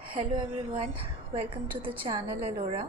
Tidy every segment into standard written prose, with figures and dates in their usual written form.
Hello everyone, welcome to the channel Alora,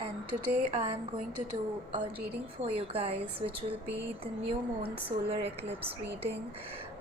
and today I am going to do a reading for you guys, which will be the new moon solar eclipse reading.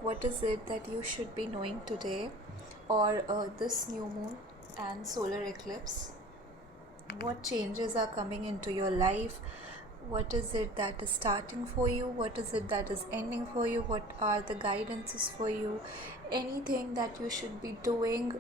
What is it that you should be knowing today, or this new moon and solar eclipse? What changes are coming into your life? What is it that is starting for you? What is it that is ending for you? What are the guidances for you? Anything that you should be doing,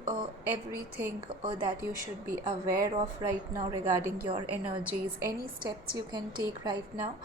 everything that you should be aware of right now regarding your energies, any steps you can take right now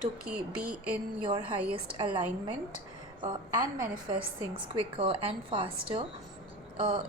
to be in your highest alignment and manifest things quicker and faster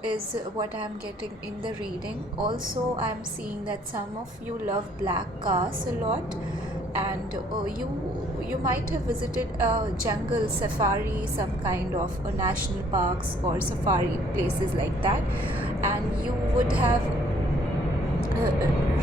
is what I'm getting in the reading. Also, I'm seeing that some of you love black cars a lot, and you might have visited a jungle safari, some kind of national parks or safari places like that, and you would have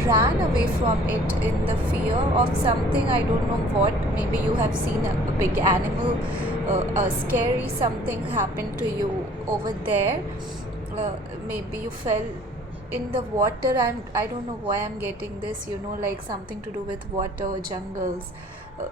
ran away from it in the fear of something. I don't know what. Maybe you have seen a big animal, a scary something happened to you over there. Maybe you fell in the water. I don't know why I'm getting this, like something to do with water, jungles,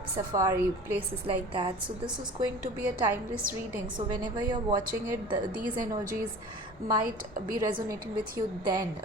safari places like that. So this is going to be a timeless reading, so whenever you're watching it, these energies might be resonating with you then,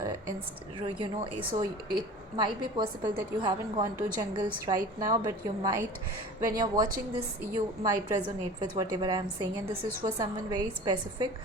so it might be possible that you haven't gone to jungles right now, but you might, when you're watching this, you might resonate with whatever I'm saying, and this is for someone very specific.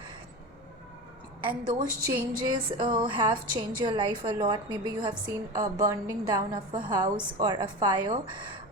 And those changes have changed your life a lot. Maybe you have seen a burning down of a house or a fire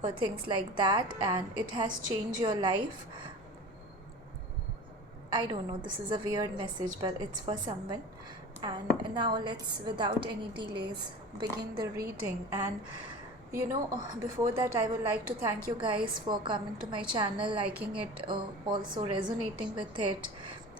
or things like that, and it has changed your life. I don't know, this is a weird message, but it's for someone. And now let's, without any delays, begin the reading. And before that, I would like to thank you guys for coming to my channel, liking it, also resonating with it,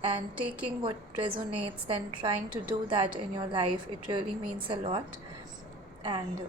and taking what resonates, then trying to do that in your life. It really means a lot. And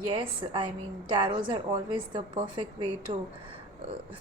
yes, I mean, tarots are always the perfect way to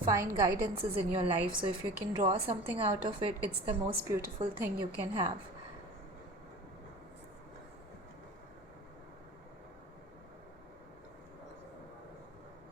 find guidances in your life. So if you can draw something out of it, it's the most beautiful thing you can have.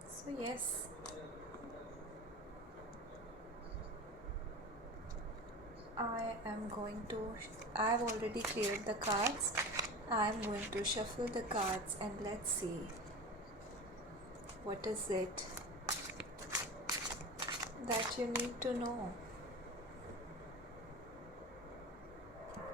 So yes, I've already cleared the cards. I'm going to shuffle the cards and let's see what is it that you need to know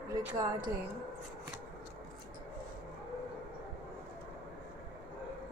regarding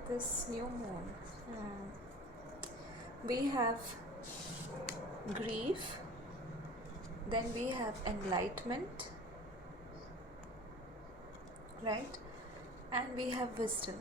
this new moon. We have grief, then we have enlightenment, right? And we have wisdom.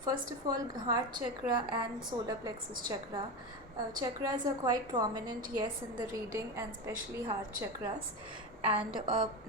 First of all, heart chakra and solar plexus chakra. Chakras are quite prominent, yes, in the reading, and especially heart chakras. And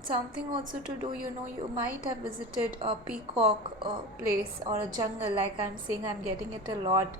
something also to do, you might have visited a peacock place or a jungle, like I'm saying. I'm getting it a lot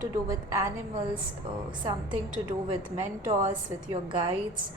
to do with animals, something to do with mentors, with your guides.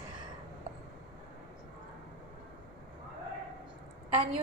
And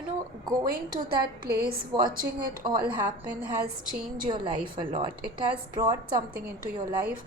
going to that place, watching it all happen has changed your life a lot. It has brought something into your life,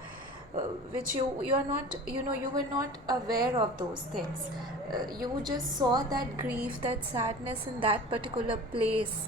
which you are not, you were not aware of those things. You just saw that grief, that sadness in that particular place,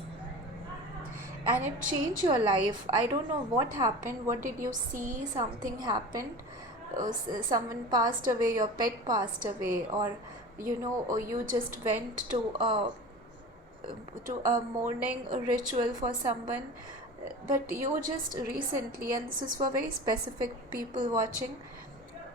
and it changed your life. I don't know what happened. What did you see? Something happened. Someone passed away, your pet passed away, or or you just went to a mourning ritual for someone. But you just recently, and this is for very specific people watching,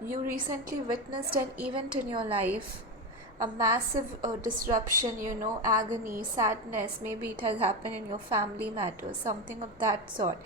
you recently witnessed an event in your life, a massive disruption, agony, sadness. Maybe it has happened in your family matters, something of that sort,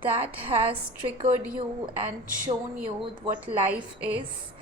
that has triggered you and shown you what life is,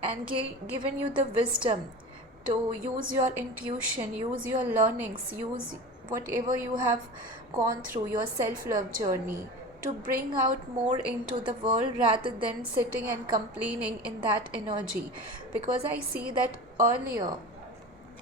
and given you the wisdom to use your intuition, use your learnings, use whatever you have gone through, your self love journey, to bring out more into the world rather than sitting and complaining in that energy. Because I see that earlier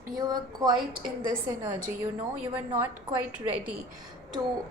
you were quite in this energy, you were not quite ready to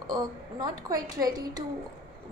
not quite ready to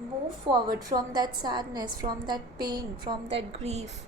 move forward from that sadness, from that pain, from that grief.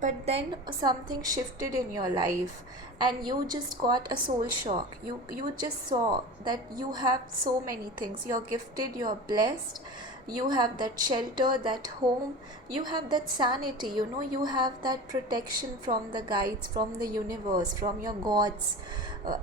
But then something shifted in your life, and you just got a soul shock. You just saw that you have so many things. You're gifted, you're blessed, you have that shelter, that home, you have that sanity, you have that protection from the guides, from the universe, from your gods.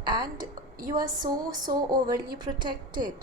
And you are so overly protected.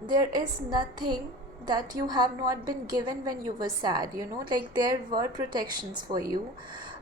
There is nothing that you have not been given when you were sad, like there were protections for you.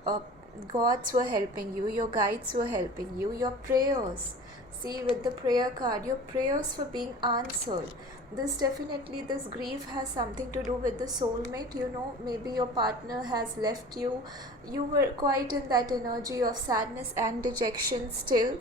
uh, Gods were helping you, your guides were helping you, your prayers, see, with the prayer card, your prayers were being answered. This definitely, this grief has something to do with the soulmate, maybe your partner has left you. You were quite in that energy of sadness and dejection still.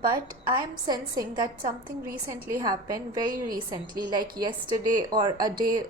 But I'm sensing that something recently happened, very recently, like yesterday or a day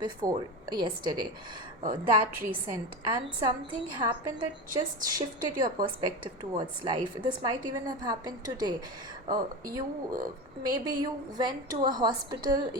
before yesterday, that recent, and something happened that just shifted your perspective towards life. This might even have happened today. You maybe you went to a hospital,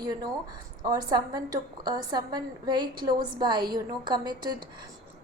or someone took someone very close by,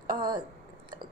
uh,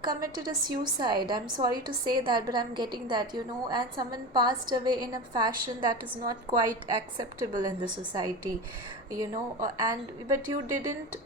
committed a suicide. I'm sorry to say that, but I'm getting that, and someone passed away in a fashion that is not quite acceptable in the society, and but you didn't,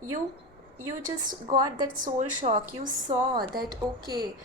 you you just got that soul shock. You saw that, okay,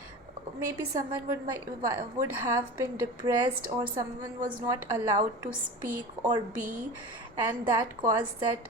maybe someone would have been depressed, or someone was not allowed to speak or be, and that caused that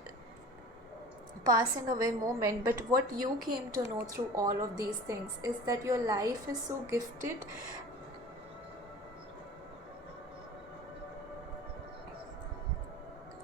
passing away moment. But what you came to know through all of these things is that your life is so gifted.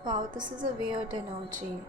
Wow, this is a weird energy.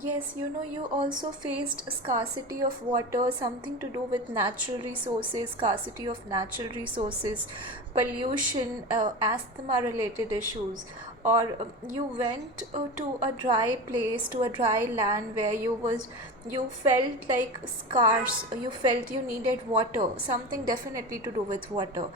Yes, you also faced scarcity of water, something to do with natural resources, scarcity of natural resources, pollution, asthma related issues, or you went to a dry place, to a dry land where you felt like scarce, you felt you needed water, something definitely to do with water,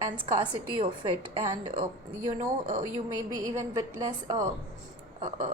and scarcity of it. And you maybe even witness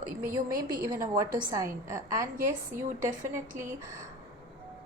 you may be even a water sign, and yes, you definitely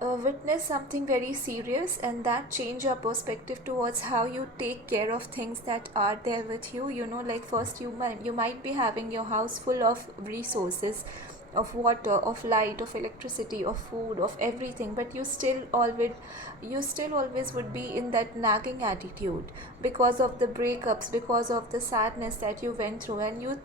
witness something very serious, and that change your perspective towards how you take care of things that are there with you. Like first you might be having your house full of resources, of water, of light, of electricity, of food, of everything, but you still always would be in that nagging attitude because of the breakups, because of the sadness that you went through, and you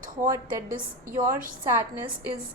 thought that this your sadness is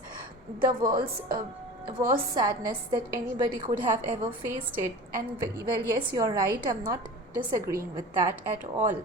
the worst sadness that anybody could have ever faced it. And well, yes, you're right, I'm not disagreeing with that at all.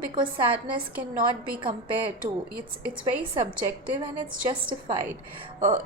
Because sadness cannot be compared to, it's very subjective and it's justified.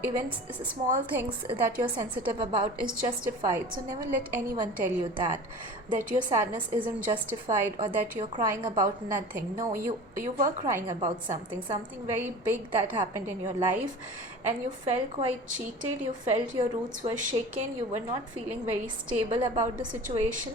Even small things that you're sensitive about is justified, so never let anyone tell you that your sadness isn't justified, or that you're crying about nothing. No, you were crying about something very big that happened in your life, and you felt quite cheated, you felt your roots were shaken, you were not feeling very stable about the situation.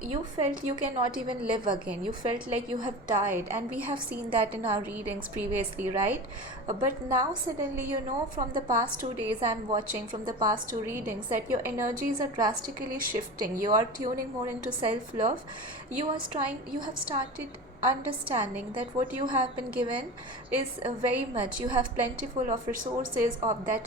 You felt you cannot even live again, you felt like you have died, and we have seen that in our readings previously, right? But now suddenly, from the past 2 days I'm watching, from the past two readings, that your energies are drastically shifting. You are tuning more into self love. You have started understanding that what you have been given is very much, you have plentiful of resources, of that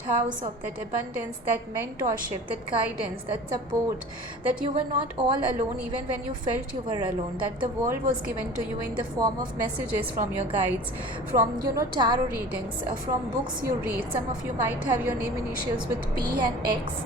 house, of that abundance, that mentorship, that guidance, that support, that you were not all alone even when you felt you were alone, that the world was given to you in the form of messages from your guides, from tarot readings, from books you read. Some of you might have your name initials with P and X,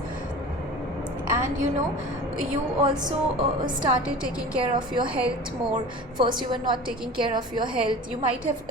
And you also started taking care of your health more. First you were not taking care of your health. You might have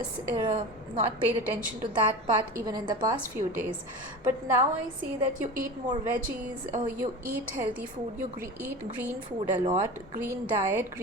not paid attention to that part even in the past few days, but now I see that you eat more veggies, you eat healthy food, you eat green food a lot. Green diet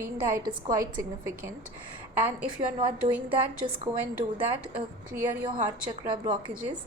is quite significant. And if you are not doing that, just go and do that. Clear your heart chakra blockages,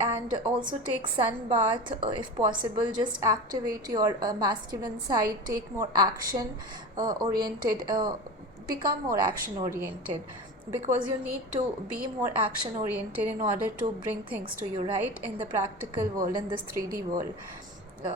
and also take sun bath if possible. Just activate your masculine side. Take more action oriented, become more action oriented, because you need to be more action oriented in order to bring things to you, right, in the practical world, in this 3D world.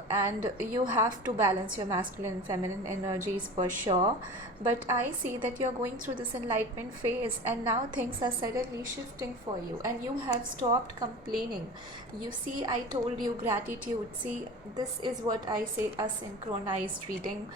And you have to balance your masculine and feminine energies for sure. But I see that you're going through this enlightenment phase, and now things are suddenly shifting for you, and you have stopped complaining. You see, I told you gratitude. See, this is what I say, a synchronized reading.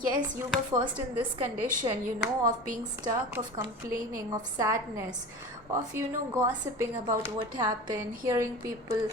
Yes, you were first in this condition, of being stuck, of complaining, of sadness, of gossiping about what happened, hearing people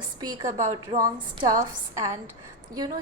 speak about wrong stuffs, and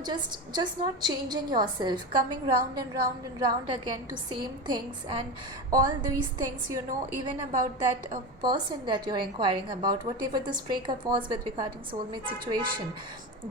just not changing yourself, coming round and round and round again to same things. And all these things, even about that person that you're inquiring about, whatever this breakup was with regarding soulmate situation,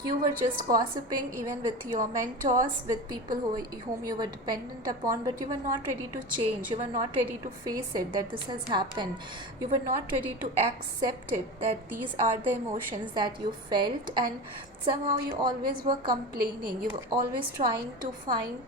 you were just gossiping even with your mentors, with people whom you were dependent upon, but you were not ready to change. You were not ready to face it, that this has happened. You were not ready to accept it, that these are the emotions that you felt. And somehow you always were complaining. You were always trying to find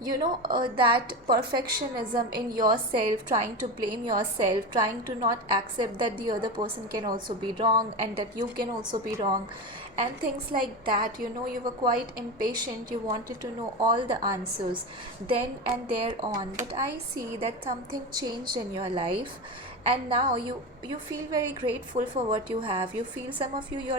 that perfectionism in yourself, trying to blame yourself, trying to not accept that the other person can also be wrong, and that you can also be wrong, and things like that. You were quite impatient. You wanted to know all the answers then and there on. But I see that something changed in your life, and now you feel very grateful for what you have. You feel, some of you, your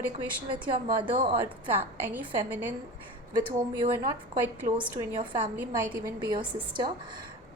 equation with your mother or any feminine with whom you are not quite close to in your family, might even be your sister,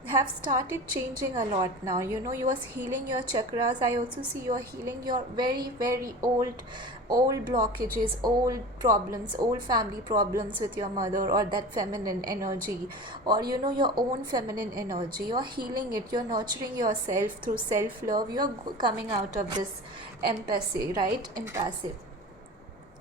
have started changing a lot now. You are healing your chakras. I also see you are healing your very, very old blockages, old problems, old family problems with your mother, or that feminine energy, or your own feminine energy. You're healing it. You're nurturing yourself through self-love. You're coming out of this empathy, right? Impassive.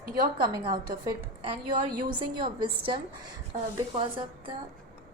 You're coming out of it, and you're using your wisdom because of the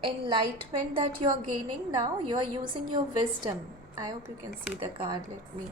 enlightenment that you're gaining now. You're using your wisdom. I hope you can see the card. Let me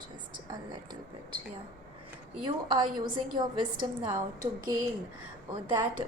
just a little bit. Yeah, you are using your wisdom now to gain that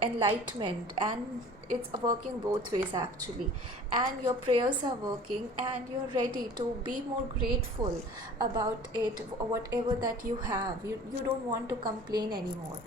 enlightenment, and it's working both ways actually. And your prayers are working, and you're ready to be more grateful about it, whatever that you have. You don't want to complain anymore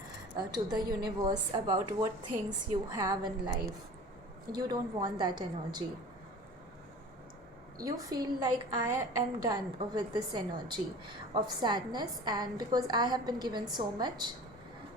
to the universe about what things you have in life. You don't want that energy. You feel like, I am done with this energy of sadness, and because I have been given so much.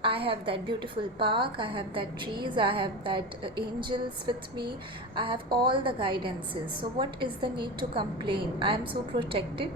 I have that beautiful park, I have that trees, I have that angels with me, I have all the guidances. So what is the need to complain? I am so protected.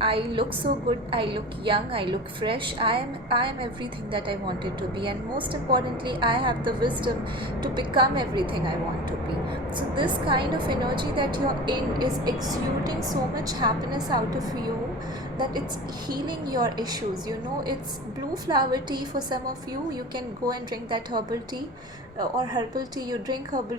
I look so good, I look young, I look fresh. I am everything that I wanted to be, and most importantly, I have the wisdom to become everything I want to be. So this kind of energy that you're in is exuding so much happiness out of you, that it's healing your issues. It's blue flower tea for some of you. You can go and drink that herbal tea, or herbal tea. You drink herbal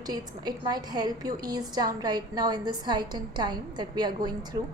tea, it might help you ease down right now in this heightened time that we are going through.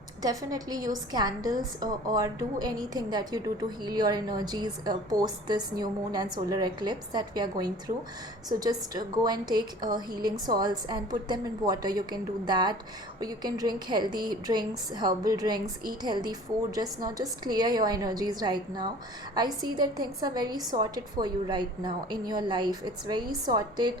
Definitely use candles, or do anything that you do to heal your energies post this new moon and solar eclipse that we are going through. So just go and take healing salts and put them in water. You can do that, or you can drink healthy drinks, herbal drinks, eat healthy food. Just clear your energies right now. I see that things are very sorted for you right now in your life. It's very sorted,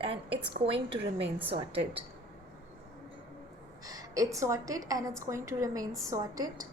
and it's going to remain sorted. It's sorted, and it's going to remain sorted.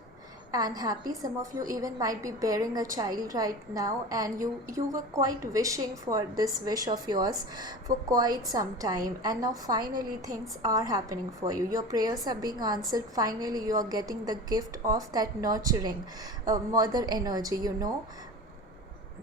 and happy. Some of you even might be bearing a child right now, and you were quite wishing for this wish of yours for quite some time, and now finally things are happening for you. Your prayers are being answered. Finally you are getting the gift of that nurturing mother energy,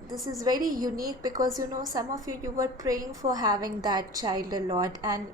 this is very unique, because some of you were praying for having that child a lot, and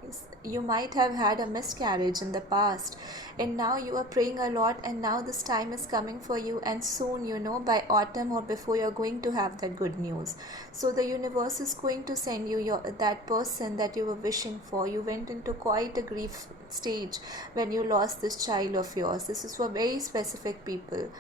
you might have had a miscarriage in the past, and now you are praying a lot, and now this time is coming for you, and soon, by autumn or before, you're going to have that good news. So the universe is going to send you that person that you were wishing for. You went into quite a grief stage when you lost this child of yours. This is for very specific people,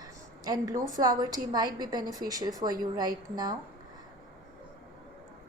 and blue flower tea might be beneficial for you right now.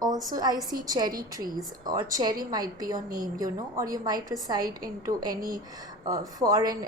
Also, I see cherry trees, or cherry might be your name, or you might reside into any foreign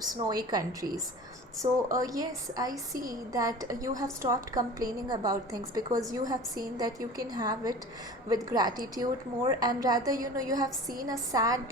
snowy countries. So yes, I see that you have stopped complaining about things, because you have seen that you can have it with gratitude more, and rather, you have seen a sad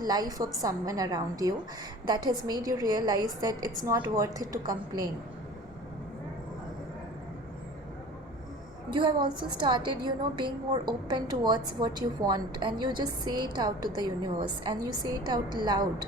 life of someone around you, that has made you realize that it's not worth it to complain. You have also started, being more open towards what you want, and you just say it out to the universe, and you say it out loud.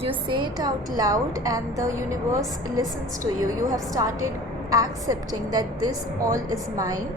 You say it out loud, and the universe listens to you. You have started accepting that this all is mine,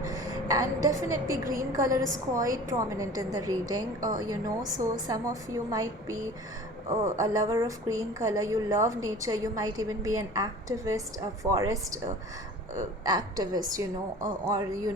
and definitely green color is quite prominent in the reading, so some of you might be a lover of green color. You love nature. You might even be an activist, a forest activist, or you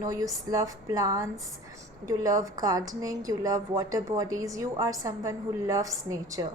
love plants, you love gardening, you love water bodies. You are someone who loves nature.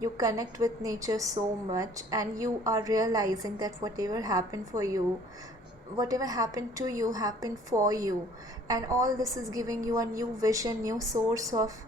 You connect with nature so much, and you are realizing that whatever happened for you, whatever happened to you, happened for you, and all this is giving you a new vision, new source of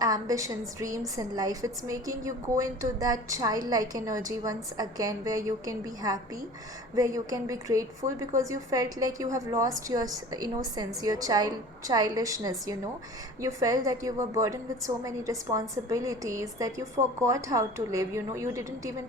ambitions, dreams in life. It's making you go into that childlike energy once again, where you can be happy, where you can be grateful, because you felt like you have lost your innocence, your childishness. You felt that you were burdened with so many responsibilities that you forgot how to live. You didn't even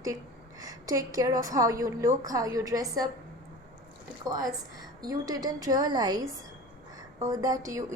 take care of how you look, how you dress up, because you didn't realize that you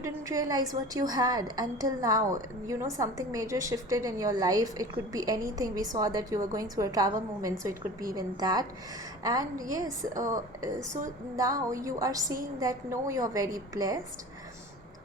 didn't realize what you had until now. Something major shifted in your life. It could be anything. We saw that you were going through a travel moment, so it could be even that. And yes, so now you are seeing that no, you're very blessed,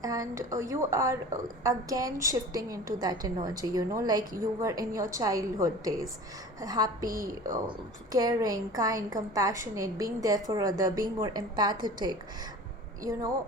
and you are again shifting into that energy, like you were in your childhood days, happy, caring, kind, compassionate, being there for other, being more empathetic, you know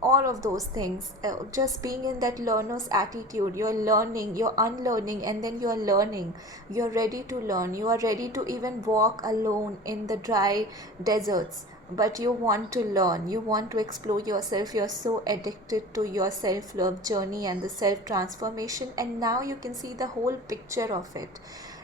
all of those things, just being in that learner's attitude. You're learning, you're unlearning, and then you're learning. You're ready to learn. You are ready to even walk alone in the dry deserts, but you want to learn, you want to explore yourself. You're so addicted to your self-love journey and the self-transformation, and now you can see the whole picture of it,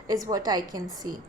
is what I can see.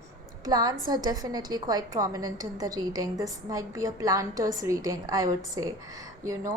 Plants are definitely quite prominent in the reading. This might be a planter's reading, I would say.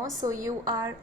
So you are,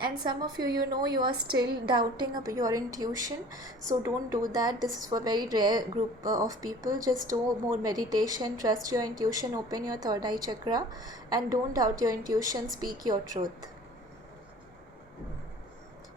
and some of you, you are still doubting about your intuition. So don't do that. This is for a very rare group of people. Just do more meditation, trust your intuition, open your third eye chakra, and don't doubt your intuition. Speak your truth.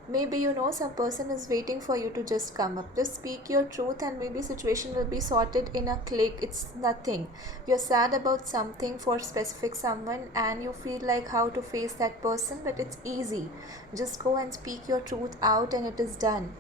Maybe some person is waiting for you to just come up. Just speak your truth, and maybe situation will be sorted in a click. It's nothing. You're sad about something for specific someone, and you feel like how to face that person, but it's easy. Just go and speak your truth out, and it is done.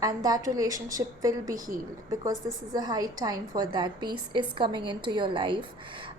And that relationship will be healed, because this is a high time for that. Peace is coming into your life,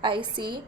I see.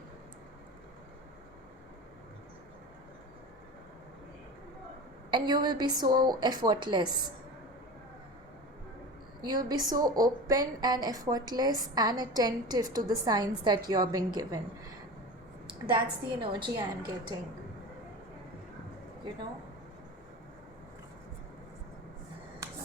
And you will be so effortless. You'll be so open and effortless and attentive to the signs that you're being given. That's the energy I am getting.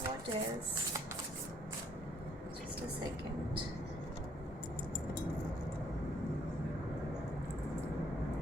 What else? Just a second.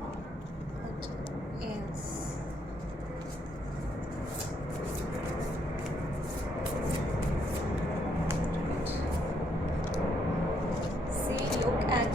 What else?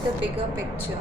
the bigger picture.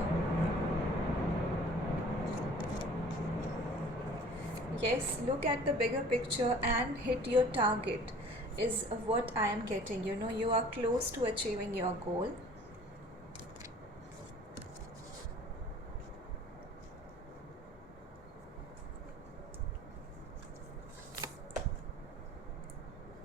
Yes, look at the bigger picture and hit your target, is what I am getting. You are close to achieving your goal.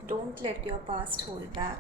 Don't let your past hold back.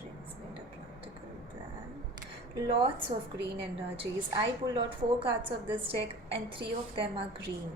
Dreams need a practical plan. Lots of green energies. I pulled out 4 cards of this deck and 3 of them are green.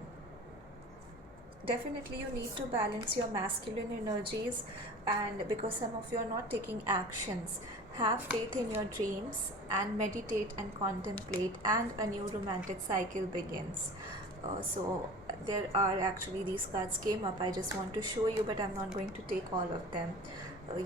Definitely you need to balance your masculine energies, and because some of you are not taking actions, have faith in your dreams and meditate and contemplate, and a new romantic cycle begins. So there are actually, these cards came up, I just want to show you, but I'm not going to take all of them.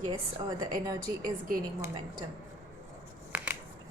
Yes, the energy is gaining momentum,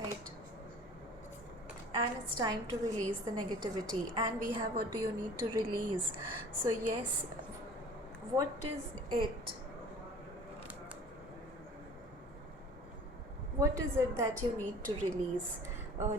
right? And it's time to release the negativity, and we have, what do you need to release? So yes, what is it, that you need to release?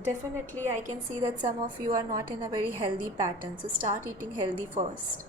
Definitely I can see that some of you are not in a very healthy pattern, so start eating healthy first.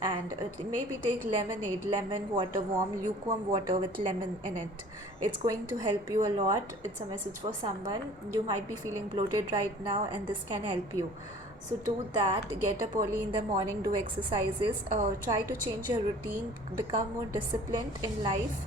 And maybe take lemonade, lemon water, warm lukewarm water with lemon in it. It's going to help you a lot. It's a message for someone. You might be feeling bloated right now, and this can help you. So do that. Get up early in the morning, do exercises, try to change your routine, become more disciplined in life,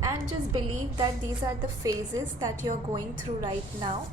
and just believe that these are the phases that you're going through right now.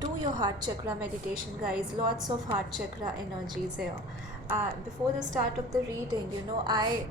Do your heart chakra meditation, guys. Lots of heart chakra energies here. Before the start of the reading, I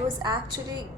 was actually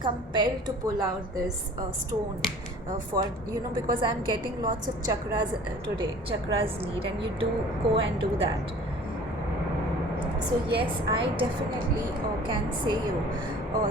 compelled to pull out this stone, for because I'm getting lots of chakras today. Chakras need, and you do go and do that. So yes, I definitely can say you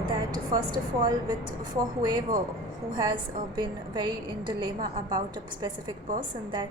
that first of all, with for whoever who has been very in dilemma about a specific person that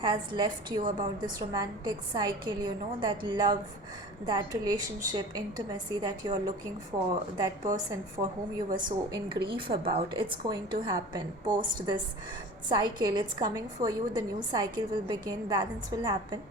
has left you, about this romantic cycle, that love, that relationship, intimacy that you are looking for, that person for whom you were so in grief about, it's going to happen post this cycle. It's coming for you. The new cycle will begin, balance will happen,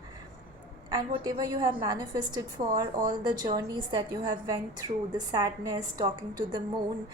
and whatever you have manifested for, all the journeys that you have went through, the sadness, talking to the moon,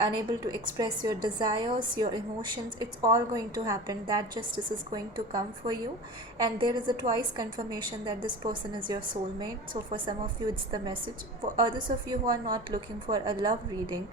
unable to express your desires, your emotions, it's all going to happen. That justice is going to come for you, and there is a twice confirmation that this person is your soulmate. So for some of you, it's the message. For others of you who are not looking for a love reading,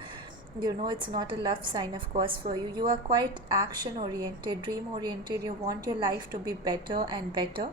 it's not a love sign, of course, for you. You are quite action oriented, dream oriented. You want your life to be better and better,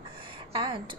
and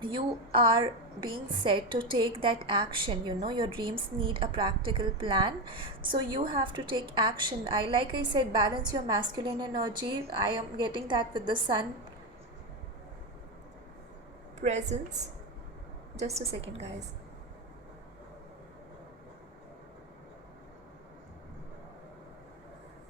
you are being said to take that action. Your dreams need a practical plan, so you have to take action. Like I said, balance your masculine energy. I am getting that with the sun presence. Just a second, guys.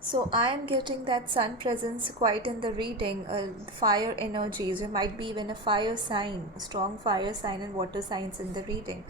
So I am getting that sun presence quite in the reading. Fire energies. You might be even a fire sign, a strong fire sign, and water signs in the reading,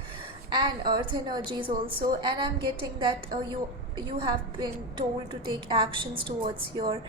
and earth energies also. And I'm getting that you have been told to take actions towards your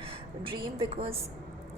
dream, because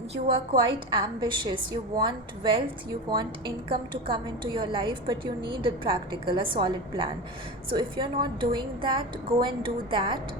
you are quite ambitious. You want wealth, you want income to come into your life, but you need a practical, a solid plan. So if you're not doing that, go and do that.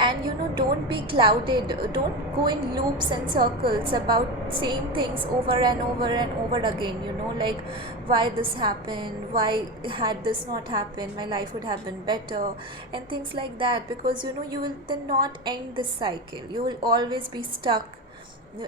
And don't be clouded, don't go in loops and circles about same things over and over and over again. Like, why this happened, why had this not happened, my life would have been better, and things like that, because you will then not end this cycle. You will always be stuck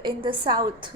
in the south,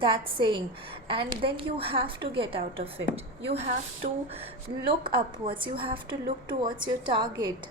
that saying, and then you have to get out of it. You have to look upwards, you have to look towards your target.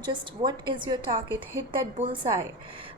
Just what is your target? Hit that bullseye.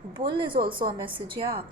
Bull is also a message. Yeah,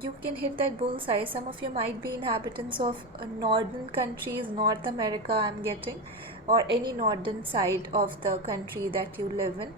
you can hit that bullseye. Some of you might be inhabitants of northern countries, North America, I'm getting, or any northern side of the country that you live in.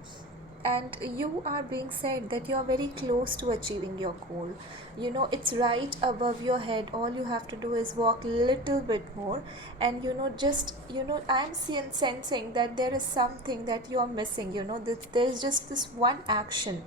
and you are being said that you are very close to achieving your goal. It's right above your head. All you have to do is walk little bit more, and just I'm seeing, sensing that there is something that you are missing. There's just this one action,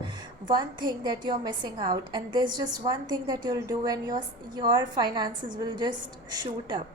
one thing that you're missing out, and there's just one thing that you'll do, and your finances will just shoot up.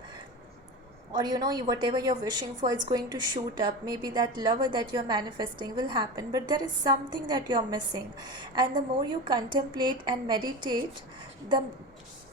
Or whatever you're wishing for is going to shoot up. Maybe that lover that you're manifesting will happen, but there is something that you're missing. And the more you contemplate and meditate, the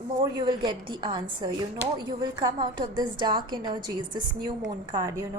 more you will get the answer. You will come out of this dark energies, this new moon card. You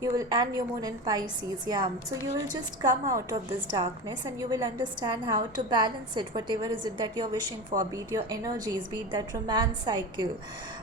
will, and new moon in Pisces, yeah. So you will just come out of this darkness, and you will understand how to balance it, whatever is it that you're wishing for, be it your energies, be it that romance cycle,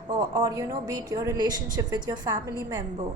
or be it your relationship with your family member,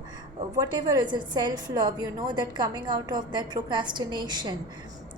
whatever is it, self love, that coming out of that procrastination.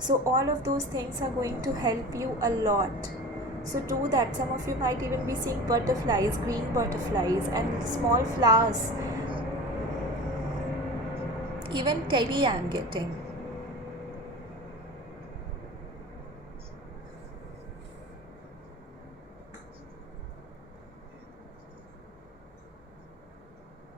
So all of those things are going to help you a lot. So do that. Some of you might even be seeing butterflies, green butterflies, and small flowers. Even teddy I'm getting.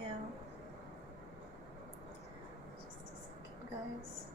Yeah. Just a second, guys.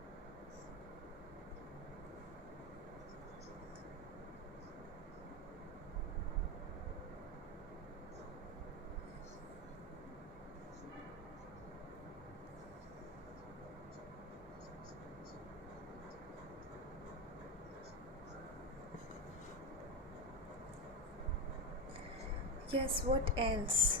Yes, what else?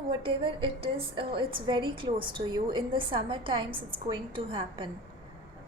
Whatever it is, it's very close to you. In the summer times, it's going to happen.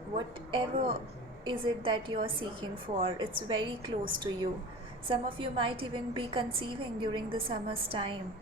Whatever is it that you are seeking for, it's very close to you. Some of you might even be conceiving during the summer's time.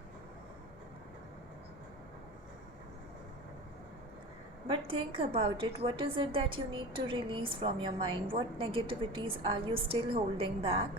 But think about it. What is it that you need to release from your mind? What negativities are you still holding back?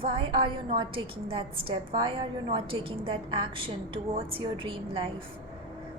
Why are you not taking that step? Why are you not taking that action towards your dream life?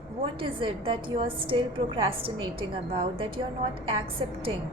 What is it that you are still procrastinating about, that you are not accepting?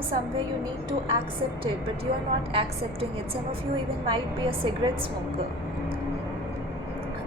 Somewhere you need to accept it, but you are not accepting it. Some of you even might be a cigarette smoker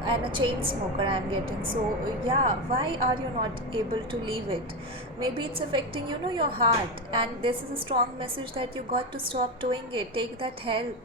and a chain smoker, I'm getting. So yeah, why are you not able to leave it? Maybe it's affecting your heart, and this is a strong message that you got to stop doing it. Take that help.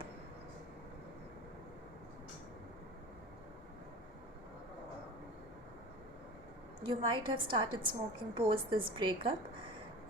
You might have started smoking post this breakup,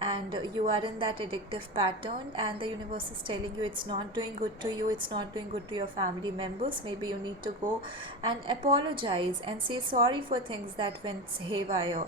and you are in that addictive pattern, and the universe is telling you it's not doing good to you, it's not doing good to your family members. Maybe you need to go and apologize and say sorry for things that went haywire,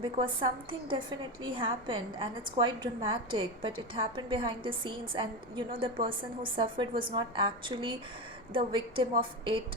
because something definitely happened, and it's quite dramatic, but it happened behind the scenes, and the person who suffered was not actually the victim of it.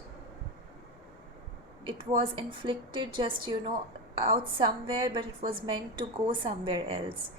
It was inflicted just out somewhere, but it was meant to go somewhere else.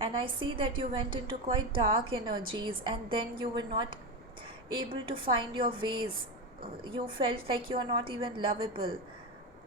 And I see that you went into quite dark energies, and then you were not able to find your ways. You felt like you are not even lovable.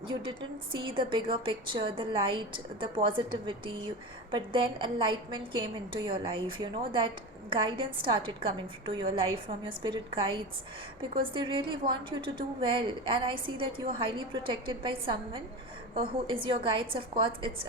You didn't see the bigger picture, the light, the positivity. But then enlightenment came into your life. That guidance started coming to your life from your spirit guides, because they really want you to do well. And I see that you are highly protected by someone who is your guides. Of course, it's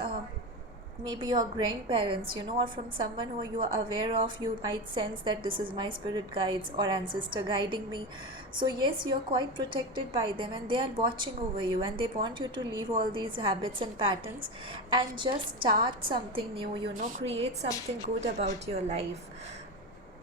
maybe your grandparents, or from someone who you are aware of. You might sense that this is my spirit guides or ancestor guiding me. So yes, you're quite protected by them, and they are watching over you, and they want you to leave all these habits and patterns and just start something new, create something good about your life.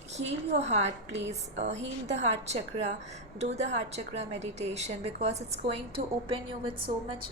Heal your heart, please. Heal the heart chakra. Do the heart chakra meditation, because it's going to open you with so much,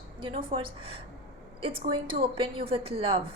for it's going to open you with love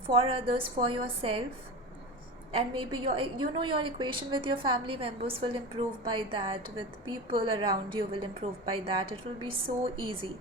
for others, for yourself. And maybe your equation with your family members will improve by that, with people around you will improve by that. It will be so easy.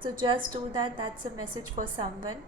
So just do that. That's a message for someone.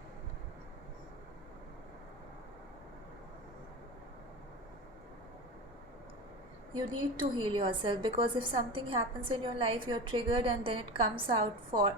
You need to heal yourself, because if something happens in your life, you're triggered, and then it comes out for,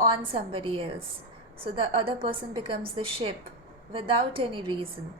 on somebody else. So the other person becomes the ship without any reason.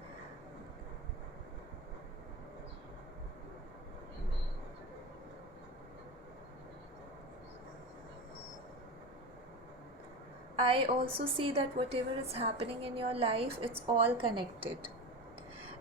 I also see that whatever is happening in your life, it's all connected.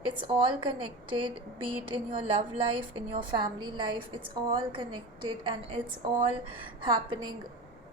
It's all connected, be it in your love life, in your family life, it's all connected, and it's all happening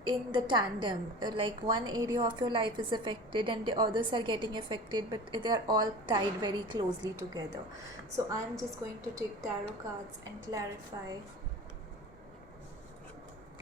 in the tandem. Like one area of your life is affected and the others are getting affected, but they are all tied very closely together. So I'm just going to take tarot cards and clarify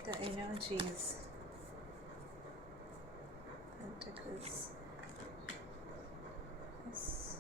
the energies. Pentacles. Yes.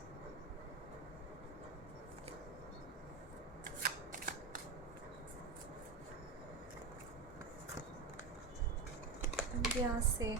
Yeah, say.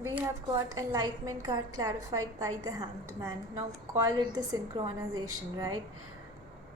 We have got enlightenment card clarified by the hanged man. Now call it the synchronization, right?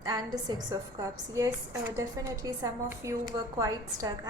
And the six of cups. Yes, definitely some of you were quite stuck.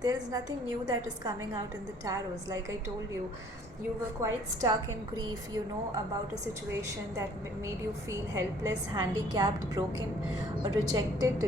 There is nothing new that is coming out in the tarots. Like I told you, you were quite stuck in grief, about a situation that made you feel helpless, handicapped, broken, rejected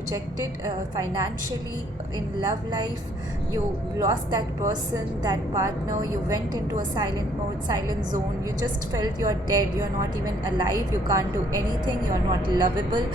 financially, in love life. You lost that person, that partner. You went into a silent mode, silent zone. You just felt you're dead, you're not even alive, you can't do anything, you're not lovable,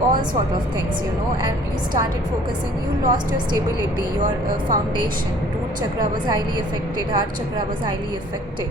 all sort of things, and you started focusing. You lost your stability, your foundation. Root chakra was highly affected, heart chakra was highly affected,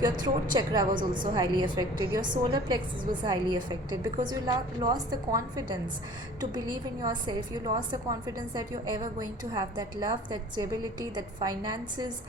your throat chakra was also highly affected, your solar plexus was highly affected, because you lost the confidence to believe in yourself. You lost the confidence that you're ever going to have that love, that stability, that finances.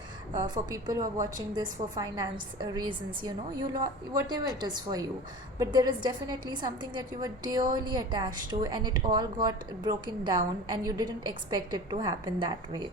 For people who are watching this for finance reasons, whatever it is for you, but there is definitely something that you were dearly attached to, and it all got broken down, and you didn't expect it to happen that way.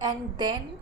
And then,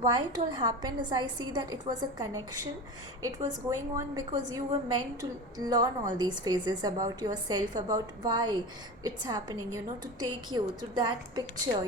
why it all happened is, I see that it was a connection. It was going on because you were meant to learn all these phases about yourself, about why it's happening, to take you to that picture,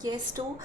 yes, to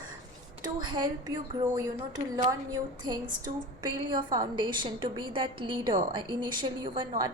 help you grow, to learn new things, to build your foundation, to be that leader. Initially, you were not,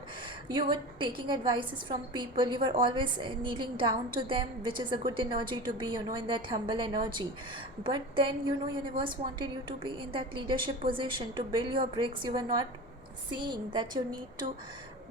you were taking advices from people, you were always kneeling down to them, which is a good energy to be, in that humble energy. But then, universe wanted you to be in that leadership position, to build your bricks. You were not seeing that you need to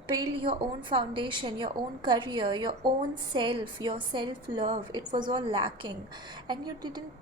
build your own foundation, your own career, your own self, your self love. It was all lacking, and you didn't.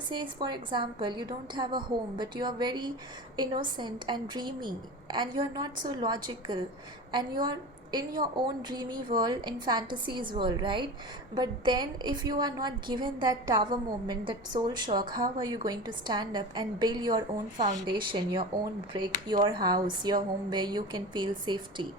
Say, for example, you don't have a home, but you are very innocent and dreamy, and you are not so logical, and you are in your own dreamy world, in fantasies world, right? But then, if you are not given that tower moment, that soul shock, how are you going to stand up and build your own foundation, your own brick, your house, your home, where you can feel safety?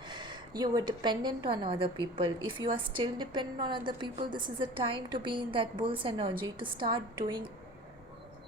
You were dependent on other people. If you are still dependent on other people, this is a time to be in that bull's energy, to start doing,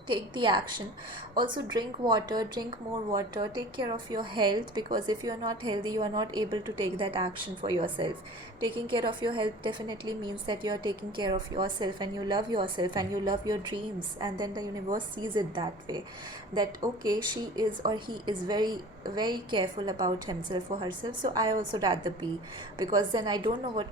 take the action. Also, drink water, drink more water, take care of your health, because if you are not healthy, you are not able to take that action for yourself. Taking care of your health definitely means that you are taking care of yourself, and you love yourself, and you love your dreams, and then the universe sees it that way, that okay, she is or he is very very careful about himself or herself. So I also rather be, because then I don't know what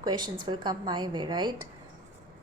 questions will come my way, right?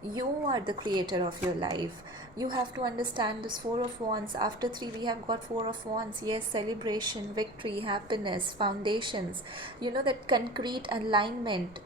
You are the creator of your life. You have to understand this Four of Wands. After three, we have got Four of Wands. Yes, celebration, victory, happiness, foundations. That concrete alignment.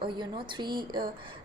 Three.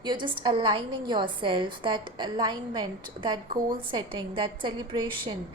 You're just aligning yourself. That alignment, that goal setting, that celebration,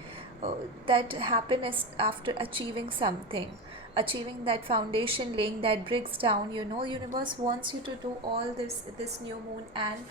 that happiness after achieving something, achieving that foundation, laying that bricks down. Universe wants you to do all this new moon and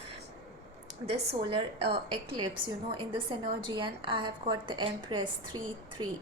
this solar eclipse, in this energy. And I have got the Empress 3 3.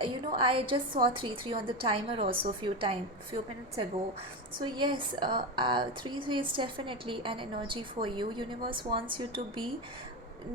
I just saw 3 3 on the timer also few minutes ago. So yes, 3 3 is definitely an energy for you. Universe wants you to be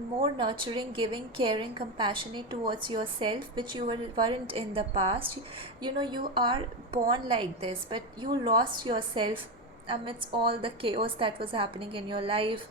more nurturing, giving, caring, compassionate towards yourself, which you weren't in the past. You are born like this, but you lost yourself amidst all the chaos that was happening in your life.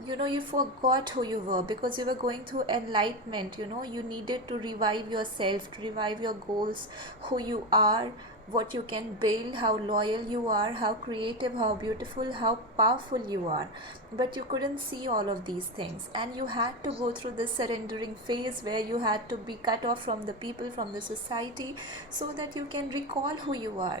You forgot who you were because you were going through enlightenment. You needed to revive yourself, to revive your goals, who you are, what you can build, how loyal you are, how creative, how beautiful, how powerful you are. But you couldn't see all of these things, and you had to go through this surrendering phase where you had to be cut off from the people, from the society, so that you can recall who you are.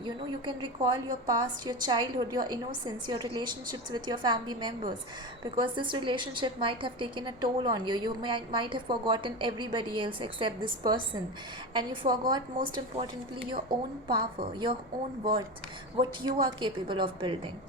You can recall your past, your childhood, your innocence, your relationships with your family members, because this relationship might have taken a toll on you. You might have forgotten everybody else except this person, and you forgot, most importantly, your own power, your own worth, what you are capable of building.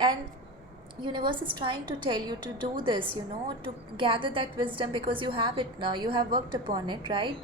And universe is trying to tell you to do this, to gather that wisdom, because you have it now, you have worked upon it, right?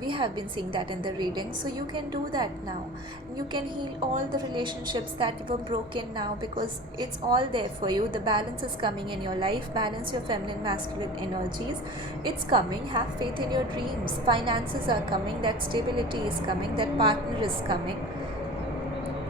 We have been seeing that in the reading. So you can do that now. You can heal all the relationships that were broken now, because it's all there for you. The balance is coming in your life. Balance your feminine masculine energies. It's coming. Have faith in your dreams. Finances are coming. That stability is coming. That partner is coming.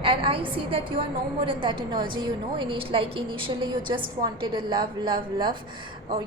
And I see that you are no more in that energy. Initially you just wanted a love, or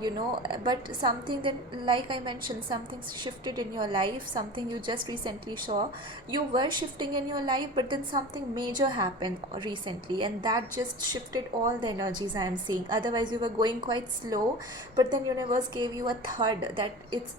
but something, then, like I mentioned, something shifted in your life, something you just recently saw. You were shifting in your life, but then something major happened recently, and that just shifted all the energies I am seeing. Otherwise you were going quite slow, but then universe gave you a third,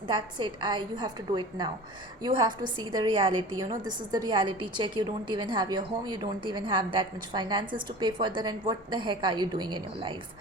that's it. You have to do it now. You have to see the reality. This is the reality check. You don't even have your home, you don't even have that much finances to pay for the rent. What the heck are you doing in your life?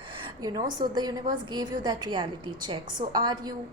So the universe gave you that reality check. So are you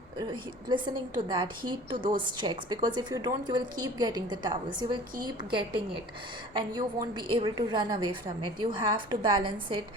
listening to that? Heed to those checks, because if you don't, you will keep getting the towers, you will keep getting it, and you won't be able to run away from it. You have to balance it.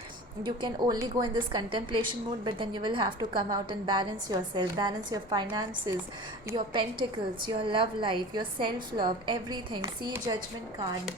You can only go in this contemplation mode, but then you will have to come out and balance yourself, balance your finances, your pentacles, your love life, your self-love, everything. See judgment card.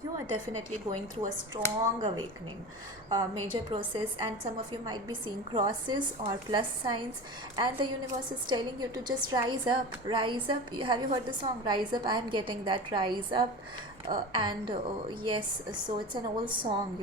You are definitely going through a strong awakening, major process, and some of you might be seeing crosses or plus signs, and the universe is telling you to just rise up, rise up. Have you heard the song Rise Up? I am getting that, rise up. And yes, so it's an old song,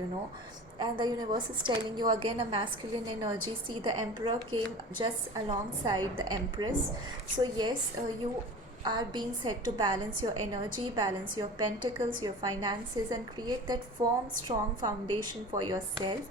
and the universe is telling you again a masculine energy. See, the emperor came just alongside the empress. So yes, you are being set to balance your energy, balance your pentacles, your finances, and create that firm, strong foundation for yourself.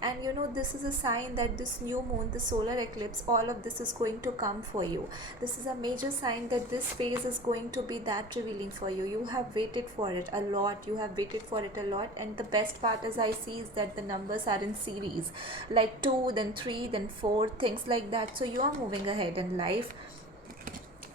And this is a sign that this new moon, the solar eclipse, all of this is going to come for you. This is a major sign that this phase is going to be that revealing for you. You have waited for it a lot. You have waited for it a lot. And the best part, as I see, is that the numbers are in series, like 2, then 3, then 4, things like that. So you are moving ahead in life.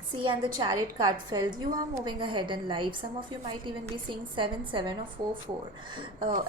See, and the chariot card fell. You are moving ahead in life. Some of you might even be seeing 7 7 or 4 4,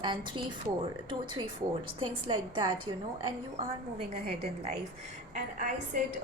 and 3 4, 2 3 4, things like that, and you are moving ahead in life. And I said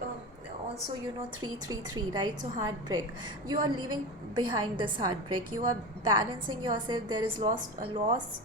also, 3 3 3, right? So heartbreak. You are leaving behind this heartbreak. You are balancing yourself. There is a loss.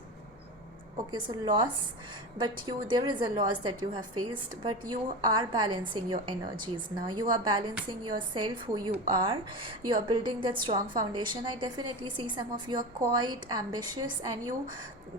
Okay, so loss, but there is a loss that you have faced, but you are balancing your energies now. You are balancing yourself, who you are. You are building that strong foundation. I definitely see some of you are quite ambitious, and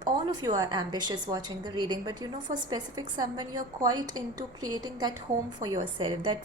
all of you are ambitious watching the reading, but for specific someone, you're quite into creating that home for yourself, that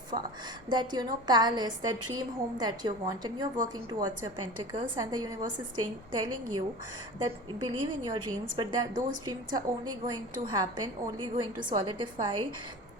palace, that dream home that you want, and you're working towards your pentacles. And the universe is telling you that believe in your dreams, but that those dreams are only going to happen, only going to solidify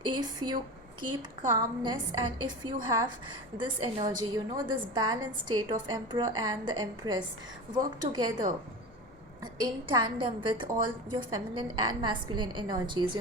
if you keep calmness, and if you have this energy, this balanced state of emperor and the empress work together in tandem with all your feminine and masculine energies.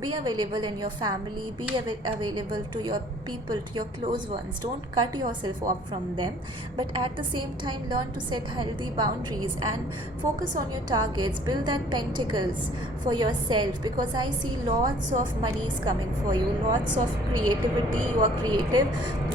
Be available in your family, be available to your people, to your close ones. Don't cut yourself off from them, but at the same time learn to set healthy boundaries and focus on your targets. Build that pentacles for yourself, because I see lots of money is coming for you, lots of creativity, you are creative,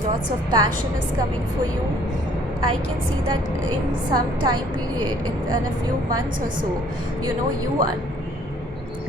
lots of passion is coming for you. I can see that in some time period, in a few months or so, you are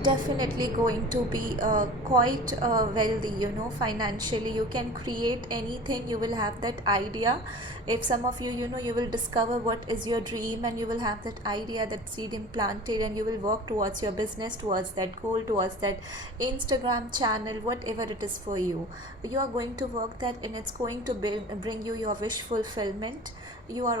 definitely going to be quite wealthy, financially. You can create anything, you will have that idea. If some of you, you will discover what is your dream, and you will have that idea, that seed implanted, and you will work towards your business, towards that goal, towards that Instagram channel, whatever it is for you. You are going to work that, and it's going to bring you your wish fulfillment. You are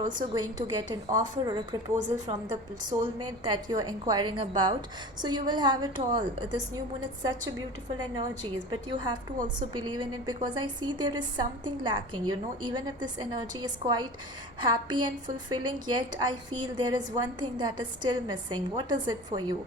also going to get an offer or a proposal from the soulmate that you are inquiring about. So you will have it all. This new moon is such a beautiful energies, but you have to also believe in it, because I see there is something lacking. Even if this energy is quite happy and fulfilling, yet I feel there is one thing that is still missing. What is it for you?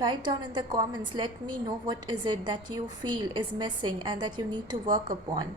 Write down in the comments, let me know what is it that you feel is missing and that you need to work upon.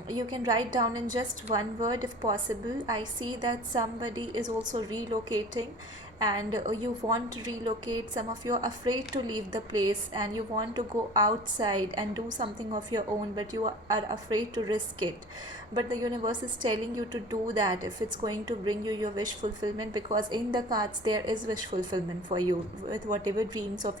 You can write down in just one word if possible. I see that somebody is also relocating, and you want to relocate. Some of you are afraid to leave the place, and you want to go outside and do something of your own, but you are afraid to risk it. But the universe is telling you to do that if it's going to bring you your wish fulfillment, because in the cards there is wish fulfillment for you with whatever dreams of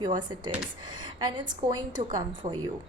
yours it is, and it's going to come for you.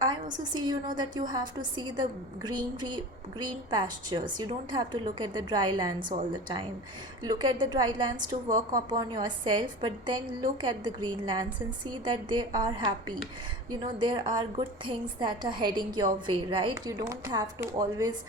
I also see, that you have to see the green pastures. You don't have to look at the dry lands all the time. Look at the dry lands to work upon yourself, but then look at the green lands and see that they are happy. There are good things that are heading your way, right? You don't have to always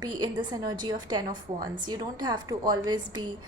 be in this energy of 10 of wands. You don't have to always be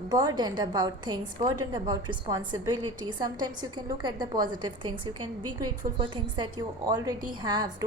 burdened about things, burdened about responsibility. Sometimes you can look at the positive things, you can be grateful for things that you already have.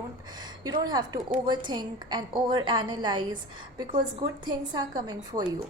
You don't have to overthink and overanalyze, because good things are coming for you.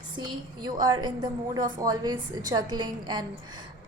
See, you are in the mood of always juggling and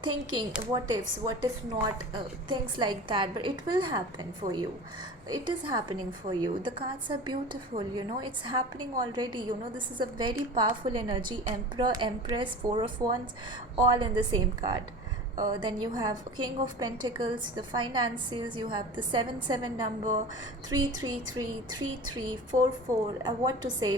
thinking what ifs, what if not, things like that, but it will happen for you. It is happening for you. The cards are beautiful, it's happening already. This is a very powerful energy. Emperor, empress, four of wands, all in the same card. Then you have king of pentacles, the finances, you have the 7 number, 3 3 4 4, what to say,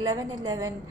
11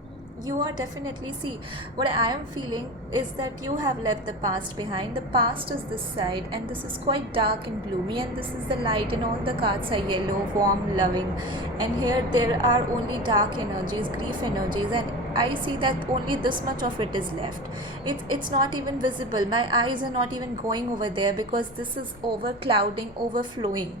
you are definitely, see, what I am feeling is that you have left the past behind. The past is this side, and this is quite dark and gloomy, and this is the light, and all the cards are yellow, warm, loving, and here there are only dark energies, grief energies, and I see that only this much of it is left. It's not even visible. My eyes are not even going over there, because this is overclouding, overflowing.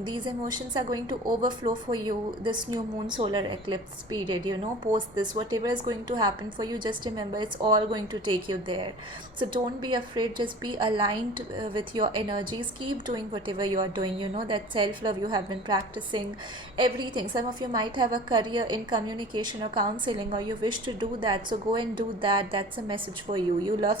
These emotions are going to overflow for you this new moon solar eclipse period. Post this, whatever is going to happen for you, just remember it's all going to take you there. So don't be afraid, just be aligned with your energies. Keep doing whatever you are doing. That self-love you have been practicing, everything. Some of you might have a career in communication or counseling, or you wish to do that, so go and do that. That's a message for you. You love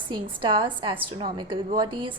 seeing stars, astronomical bodies,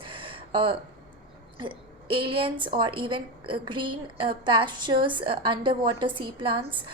aliens, or even green pastures, underwater sea plants.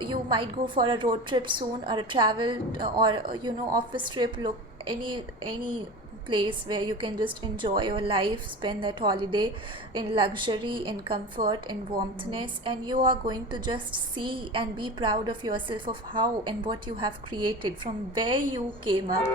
You might go for a road trip soon, or a travel, or office trip. Look, any place where you can just enjoy your life, spend that holiday in luxury, in comfort, in warmthness, and you are going to just see and be proud of yourself, of how and what you have created from where you came up.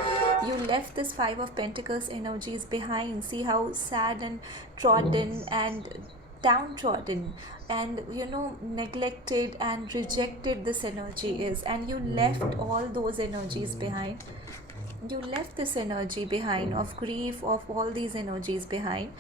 You left this 5 of Pentacles energies behind. See how sad and trodden and downtrodden and neglected and rejected this energy is, and you left all those energies behind. You left this energy behind of grief, of all these energies behind,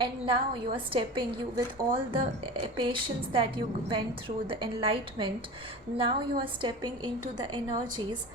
and now you are stepping, you with all the patience that you went through, the enlightenment, now you are stepping into the energies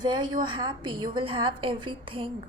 where you are happy. You will have everything,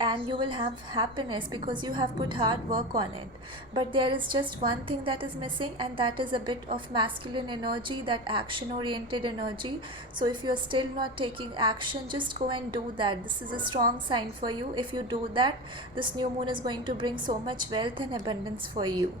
and you will have happiness because you have put hard work on it. But there is just one thing that is missing, and that is a bit of masculine energy, that action oriented energy. So if you're still not taking action, just go and do that. This is a strong sign for you. If you do that, this new moon is going to bring so much wealth and abundance for you.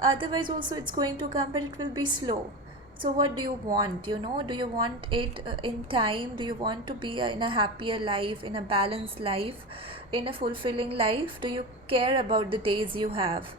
Otherwise also it's going to come, but it will be slow. So what do you want? Do you want it in time? Do you want to be in a happier life, in a balanced life, in a fulfilling life? Do you care about the days you have?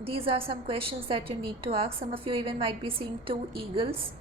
These are some questions that you need to ask. Some of you even might be seeing two eagles.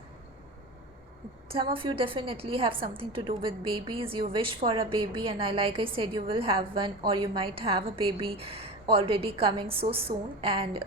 Some of you definitely have something to do with babies. You wish for a baby, and like I said, you will have one, or you might have a baby already coming so soon. And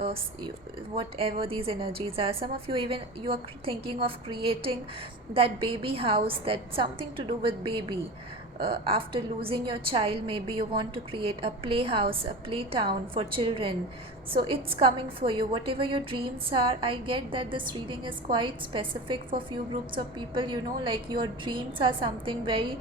whatever these energies are, some of you, even you are thinking of creating that baby house, that something to do with baby. After losing your child, maybe you want to create a playhouse, a playtown for children. So it's coming for you, whatever your dreams are. I get that this reading is quite specific for few groups of people, like your dreams are something very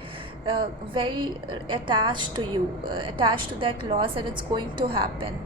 attached to you, attached to that loss, and it's going to happen.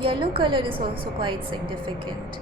Yellow color is also quite significant.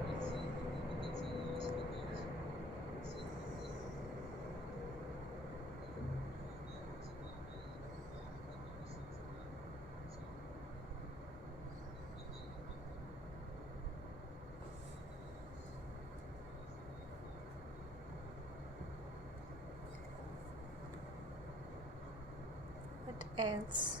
What else?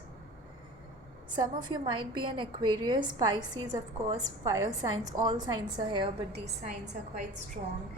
Some of you might be an Aquarius, Pisces, of course, fire signs. All signs are here, but these signs are quite strong.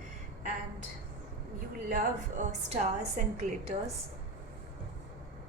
And you love stars and glitters.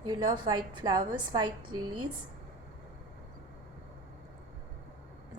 You love white flowers, white lilies,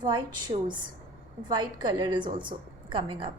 white shoes. White color is also coming up.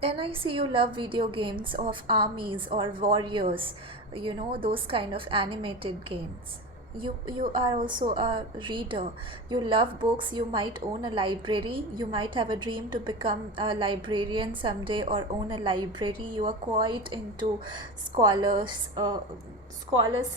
And I see you love video games of armies or warriors, those kind of animated games. You are also a reader. You love books. You might own a library. You might have a dream to become a librarian someday, or own a library. You are quite into scholars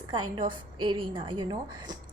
kind of arena,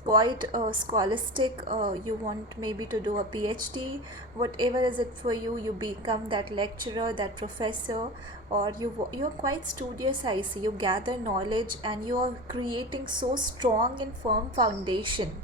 quite scholastic. You want maybe to do a PhD. Whatever is it for you, you become that lecturer, that professor, or you're quite studious. I see you gather knowledge, and you are creating so strong and firm foundation.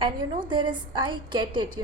And there is, I get it,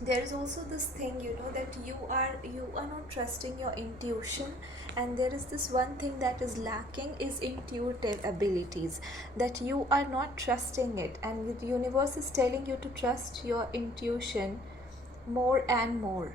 there is also this thing, that you are not trusting your intuition. And there is this one thing that is lacking, is intuitive abilities, that you are not trusting it, and the universe is telling you to trust your intuition more and more,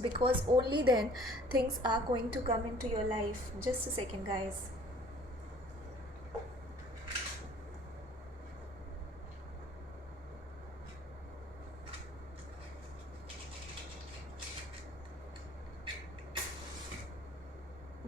because only then things are going to come into your life. Just a second, guys.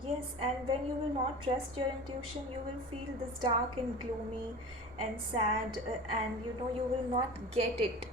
Yes, and when you will not trust your intuition, you will feel this dark and gloomy and sad, and you will not get it,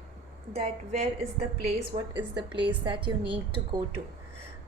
that where is the place, what is the place that you need to go to.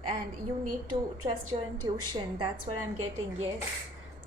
And you need to trust your intuition. That's what I'm getting, yes.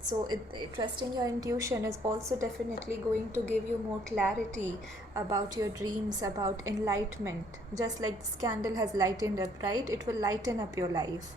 So trusting your intuition is also definitely going to give you more clarity about your dreams, about enlightenment. Just like this candle has lightened up, right? It will lighten up your life.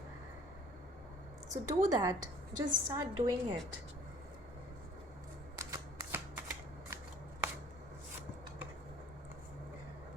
So do that. Just start doing it.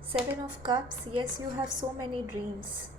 Seven of Cups. Yes, you have so many dreams.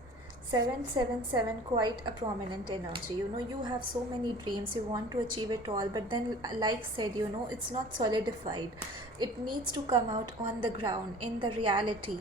777, quite a prominent energy. You have so many dreams. You want to achieve it all, but then, like said, it's not solidified. It needs to come out on the ground, in the reality.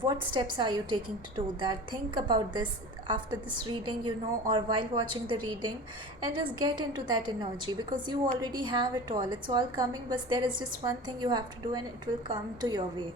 What steps are you taking to do that? Think about this after this reading, or while watching the reading, and just get into that energy, because you already have it all. It's all coming, but there is just one thing you have to do, and it will come to your way.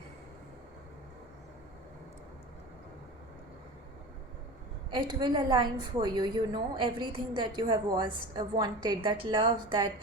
It will align for you, you know, everything that you have wanted, that love, that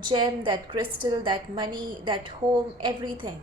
gem, that crystal, that money, that home, everything.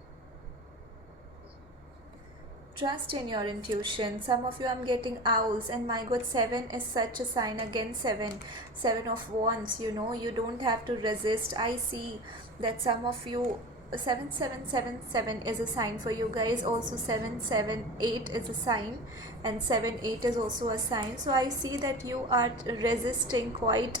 Trust in your intuition. Some of you, I'm getting owls, and my god, seven is such a sign. Again, seven of wands, you know, you don't have to resist. I see that some of you, 7777 is a sign for you guys. Also 778 is a sign, and 78 is also a sign. So I see that you are resisting quite,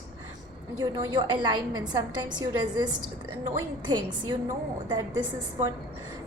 you know, your alignment. Sometimes you resist knowing things, you know that this is what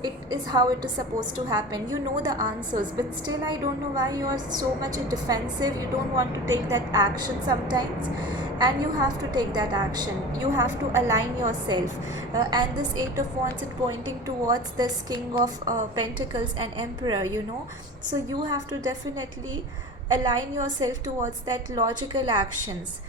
it is, how it is supposed to happen, you know the answers, but still I don't know why you are so much defensive. You don't want to take that action sometimes, and you have to take that action. You have to align yourself. And this eight of wands is pointing towards this king of pentacles and emperor, you know. So you have to definitely align yourself towards that logical actions.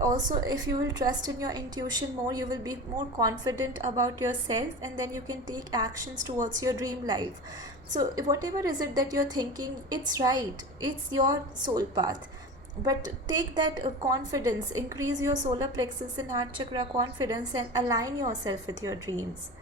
Also, if you will trust in your intuition more, you will be more confident about yourself, and then you can take actions towards your dream life. So whatever is it that you're thinking, it's right, it's your soul path. But take that confidence, increase your solar plexus and heart chakra confidence, and align yourself with your dreams.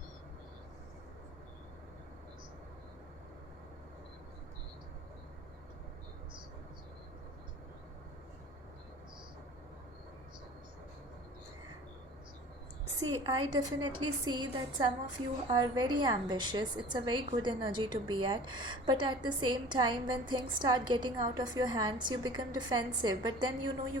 See, I definitely see that some of you are very ambitious. It's a very good energy to be at. But at the same time, when things start getting out of your hands, you become defensive. But then you know you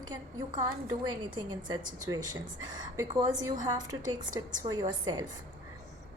can't do anything in such situations, because you have to take steps for yourself.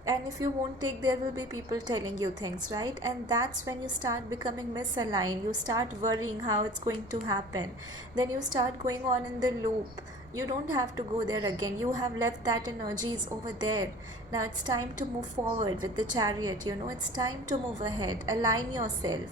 And if you won't take, there will be people telling you things, right? And that's when you start becoming misaligned. You start worrying how it's going to happen. Then you start going on in the loop. You don't have to go there again. You have left that energies over there. Now it's time to move forward with the chariot, you know. It's time to move ahead. Align yourself,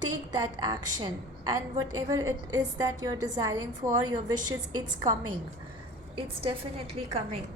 take that action, and whatever it is that you're desiring for, your wishes, it's coming. It's definitely coming.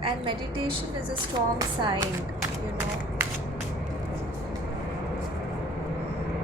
And meditation is a strong sign, you know.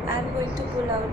I'm going to pull out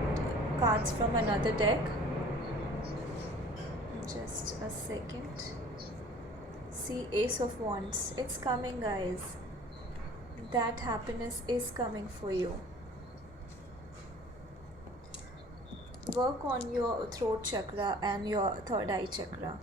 cards from another deck. Just a second. See, Ace of Wands. It's coming, guys. That happiness is coming for you. Work on your throat chakra and your third eye chakra.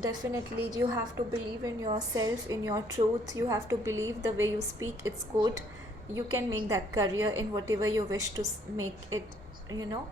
Definitely, you have to believe in yourself, in your truth. You have to believe the way you speak, it's good. You can make that career in whatever you wish to make it, you know.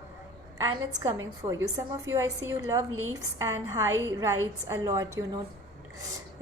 And it's coming for you. Some of you, I see you love leaves and high rides a lot, you know,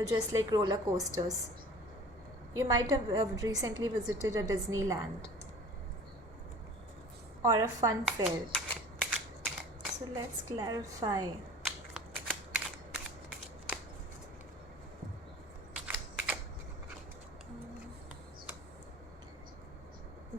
just like roller coasters. You might have recently visited a Disneyland or a fun fair. So let's clarify.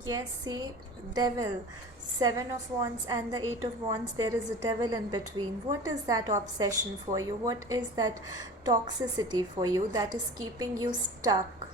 Yes, see, devil, seven of wands and the eight of wands, there is a devil in between. What is that obsession for you? What is that toxicity for you that is keeping you stuck?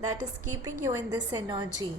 That is keeping you in this energy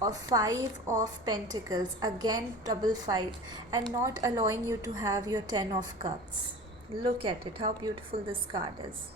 of five of pentacles, again double five, and not allowing you to have your 10 of cups. Look at it, how beautiful this card is,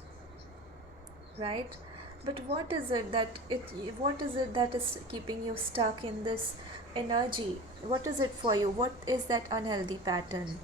right? But what is it that is keeping you stuck in this energy? What is it for you? What is that unhealthy pattern?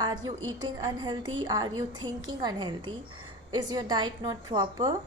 Are you eating unhealthy? Are you thinking unhealthy? Is your diet not proper?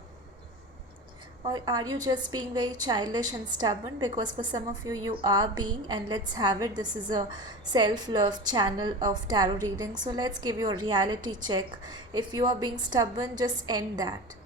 Or are you just being very childish and stubborn? Because for some of you, you are being, and let's have it. This is a self-love channel of tarot reading. So let's give you a reality check. If you are being stubborn, just end that.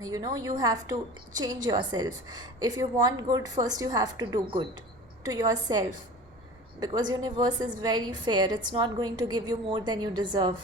You know, you have to change yourself. If you want good, first you have to do good to yourself, because universe is very fair. It's not going to give you more than you deserve,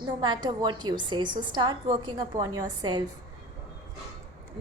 no matter what you say. So start working upon yourself.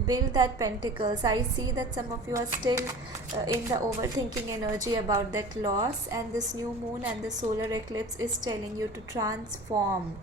build that pentacles. I see that some of you are still in the overthinking energy about that loss, and this new moon and the solar eclipse is telling you to transform.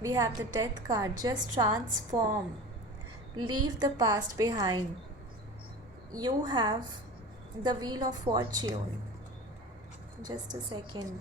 We have the death card. Just transform, leave the past behind. You have the wheel of fortune. Just a second.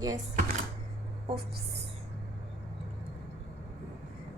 Yes. Oops.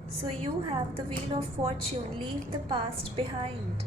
So you have the wheel of fortune, leave the past behind.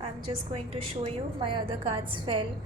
I'm just going to show you, my other cards fell.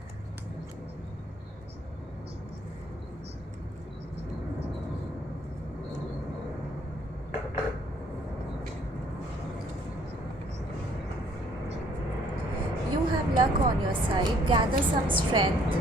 You have luck on your side. Gather some strength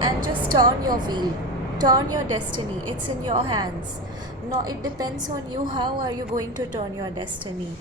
and just turn your wheel. Turn your destiny. It's in your hands. No, it depends on you. How are you going to turn your destiny?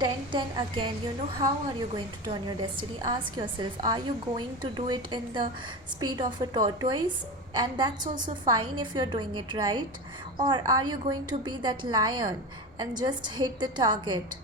10 again. You know, how are you going to turn your destiny? Ask yourself, are you going to do it in the speed of a tortoise? And that's also fine if you're doing it right. Or are you going to be that lion and just hit the target?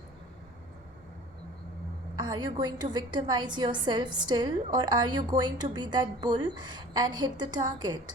Are you going to victimize yourself still, or are you going to be that bull and hit the target?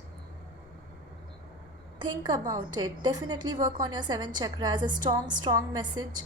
Think about it. Definitely work on your 7 chakras. A strong message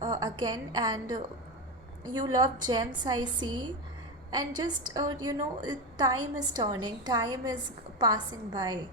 again. And you love gems, I see. And just time is turning, time is passing by.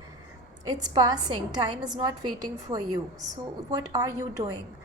It's passing, time is not waiting for you. So what are you doing?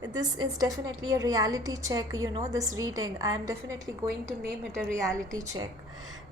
This is definitely a reality check. This reading, I am definitely going to name it a reality check.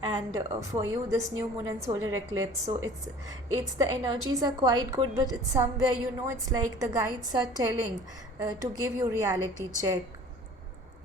And for you, this new moon and solar eclipse, so it's the energies are quite good, but it's somewhere, it's like the guides are telling to give you reality check,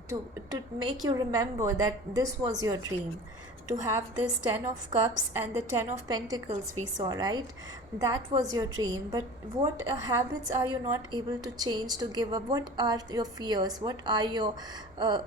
to make you remember that this was your dream, to have this 10 of cups and the 10 of pentacles we saw, right? That was your dream. But what habits are you not able to change, to give up? What are your fears? What are your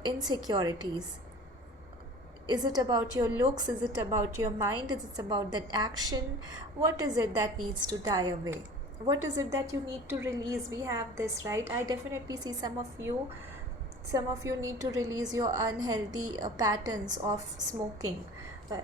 insecurities? Is it about your looks? Is it about your mind? Is it about that action? What is it that needs to die away? What is it that you need to release? We have this, right? I definitely see some of you need to release your unhealthy patterns of smoking.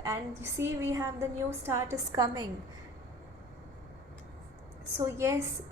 And you see, we have the new start is coming. So yes,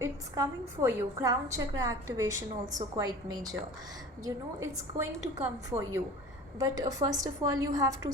it's coming for you. Crown chakra activation also quite major. It's going to come for you. But first of all, you have to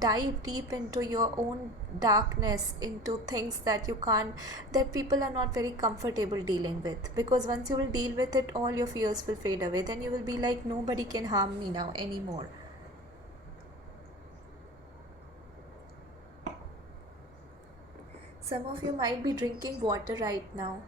dive deep into your own darkness, into things that you can't, that people are not very comfortable dealing with. Because once you will deal with it, all your fears will fade away. Then you will be like, nobody can harm me now anymore. Some of you might be drinking water right now.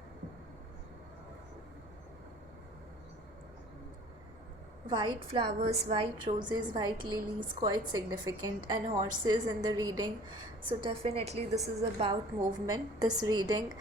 White flowers, white roses, white lilies, quite significant, and horses in the reading. So definitely this is about movement, this reading.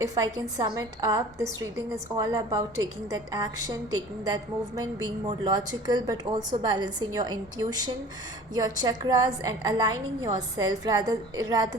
If I can sum it up, this reading is all about taking that action, taking that movement, being more logical, but also balancing your intuition, your chakras, and aligning yourself, rather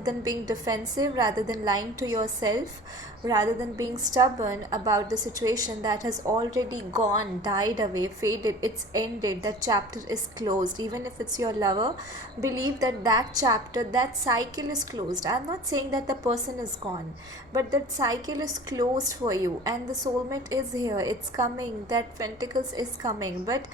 than being defensive, rather than lying to yourself, rather than being stubborn about the situation that has already gone, died away, faded. It's ended. That chapter is closed. Even if it's your lover, believe that chapter, that cycle is closed. I'm not saying that the person is gone, but that cycle is closed for you, and the soulmate is here. It's coming. That pentacles is coming. But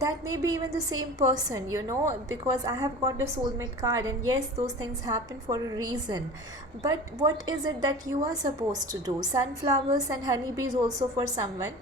that may be even the same person, because I have got the soulmate card, and yes, those things happen for a reason. But what is it that you are supposed to do? Sunflowers and honeybees also for someone.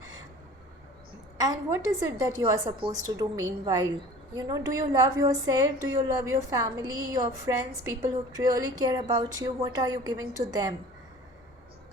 And what is it that you are supposed to do meanwhile? Do you love yourself? Do you love your family, your friends, people who really care about you? What are you giving to them?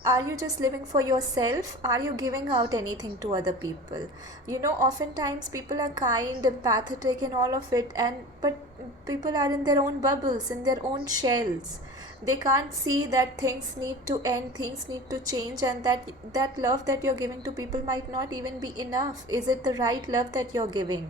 Are you just living for yourself? Are you giving out anything to other people? Oftentimes people are kind, empathetic, and all of it, but people are in their own bubbles, in their own shells. They can't see that things need to end, things need to change, and that love that you're giving to people might not even be enough. Is it the right love that you're giving?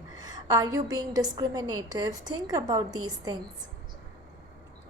Are you being discriminative? Think about these things.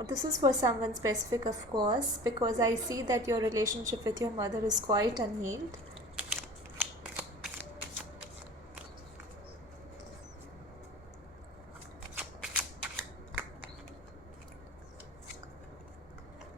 This is for someone specific, of course, because I see that your relationship with your mother is quite unhealed.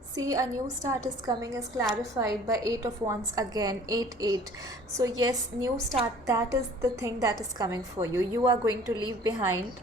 See, a new start is coming as clarified by 8 of Wands again, 8 8. So, yes, new start, that is the thing that is coming for you. You are going to leave behind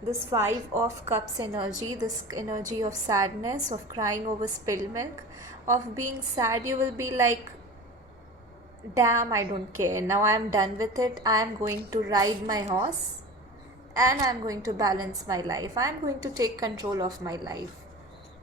this 5 of Cups energy, this energy of sadness, of crying over spilled milk, of being sad. You will be like, damn, I don't care. Now I'm done with it. I'm going to ride my horse and I'm going to balance my life. I'm going to take control of my life.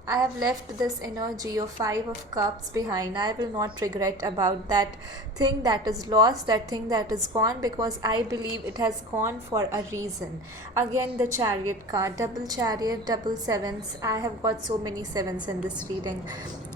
I have left this energy of 5 of Cups behind. I will not regret about that thing that is lost, that thing that is gone, because I believe it has gone for a reason. Again, the Chariot card, double Chariot, double sevens. I have got so many sevens in this reading.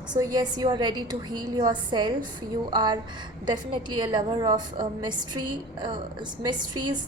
So yes, you are ready to heal yourself. You are definitely a lover of mysteries,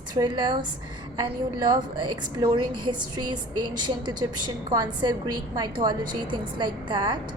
thrillers, and you love exploring histories, ancient Egyptian concept, Greek mythology, things like that.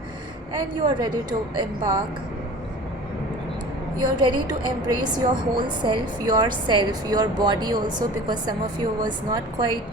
And you are ready to embark. You're ready to embrace your whole self, yourself, your body also, because some of you was not quite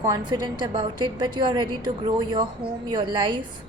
confident about it, but you are ready to grow your home, your life.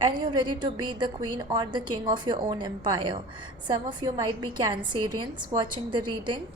And you're ready to be the queen or the king of your own empire. Some of you might be Cancerians watching the reading.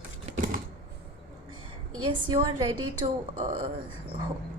Yes, you are ready to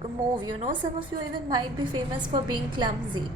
move. Some of you even might be famous for being clumsy,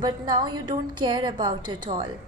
but now you don't care about it all.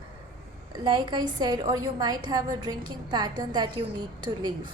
Like I said, or you might have a drinking pattern that you need to leave.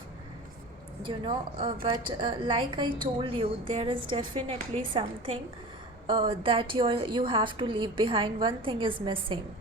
But like I told you, there is definitely something that you have to leave behind. One thing is missing.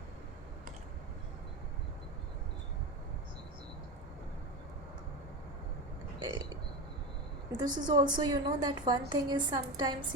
This is also, that one thing is sometimes,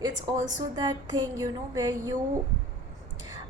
it's also that thing, where you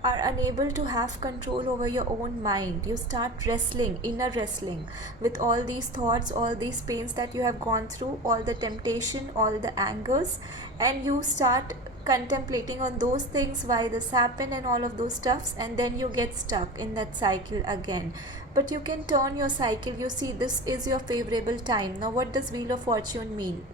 are unable to have control over your own mind. You start wrestling, inner wrestling, with all these thoughts, all these pains that you have gone through, all the temptation, all the angers, and you start contemplating on those things, why this happened and all of those stuffs, and then you get stuck in that cycle again. But you can turn your cycle. You see, this is your favorable time. Now what does Wheel of Fortune mean?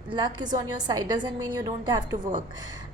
Luck is on your side. Doesn't mean you don't have to work.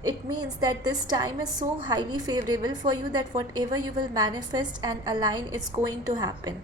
It means that this time is so highly favorable for you that whatever you will manifest and align, it's going to happen.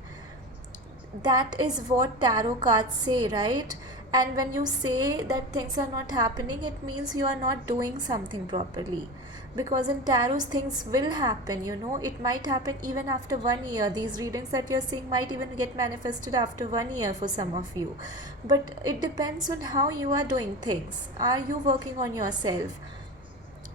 That is what tarot cards say, right? And when you say that things are not happening, it means you are not doing something properly. Because in tarot, things will happen. It might happen even after 1 year. These readings that you're seeing might even get manifested after 1 year for some of you. But it depends on how you are doing things. Are you working on yourself?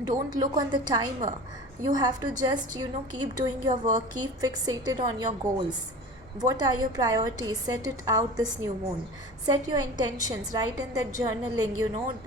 Don't look on the timer. You have to just keep doing your work, keep fixated on your goals. What are your priorities? Set it out this new moon. Set your intentions. Write in that journaling,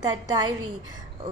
that diary.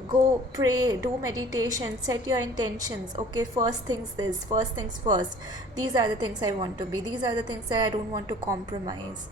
Go pray, do meditation, set your intentions. Okay, first things this, first things first. These are the things I want to be. These are the things that I don't want to compromise.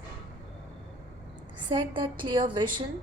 Set that clear vision.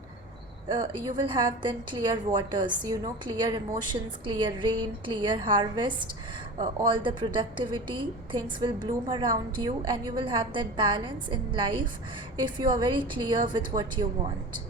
You will have then clear waters, clear emotions, clear rain, clear harvest, all the productivity, things will bloom around you, and you will have that balance in life if you are very clear with what you want.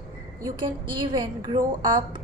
You can even grow up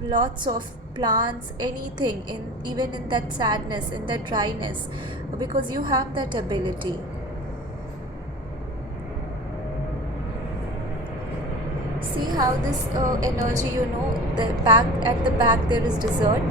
lots of plants, anything, even in that sadness, in that dryness, because you have that ability. See how this energy, the back, at the back there is desert,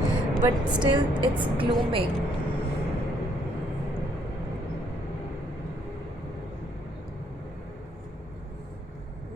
but still it's glooming.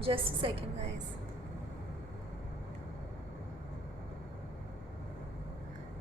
Just a second, guys.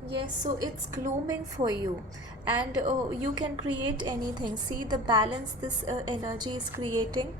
Yes, so it's glooming for you, and you can create anything. See the balance this energy is creating,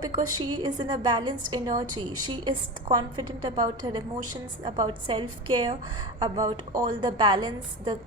because she is in a balanced energy. She is confident about her emotions, about self care, about all the balance, the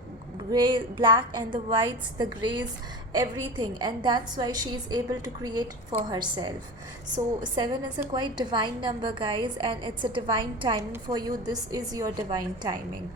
gray, black and the whites, the grays, everything, and that's why she is able to create it for herself. So 7 is a quite divine number, guys, and it's a divine timing for you. This is your divine timing.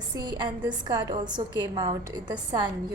See, and this card also came out, the sun,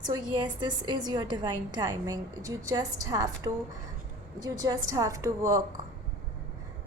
so yes, this is your divine timing. You just have to work.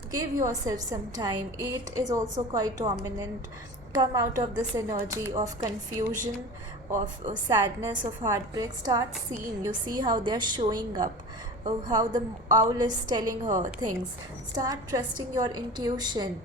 Give yourself some time. 8 is also quite dominant. Come out of this energy of confusion, of sadness, of heartbreak. Start seeing. You see how they're showing up, how the owl is telling her things. Start trusting your intuition.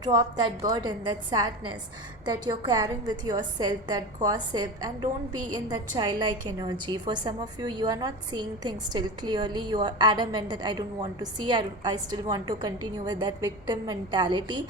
Drop that burden, that sadness that you're carrying with yourself, that gossip, and don't be in that childlike energy. For some of you, you are not seeing things still clearly. You are adamant that I don't want to see, I still want to continue with that victim mentality,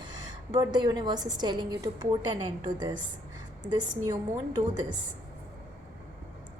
but the universe is telling you to put an end to this new moon. Do this,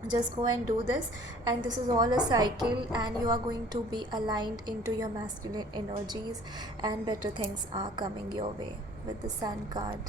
just go and do this, and this is all a cycle, and you are going to be aligned into your masculine energies, and better things are coming your way. With the sun card,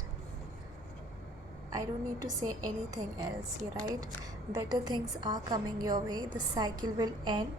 I don't need to say anything else, right? Better things are coming your way. The cycle will end,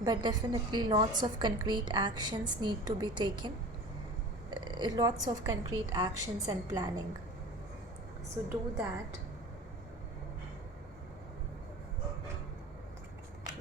but definitely lots of concrete actions need to be taken. Lots of concrete actions and planning, so do that,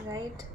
right?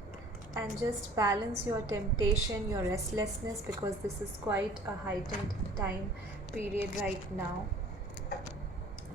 And just balance your temptation, your restlessness, because this is quite a heightened time period right now,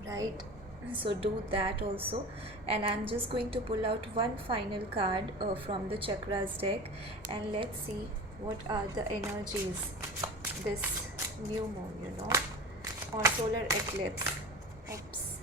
right? So do that also. And I'm just going to pull out one final card from the chakras deck, and let's see what are the energies this new moon, or solar eclipse. Oops.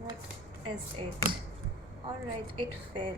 What is it? Alright, it fell.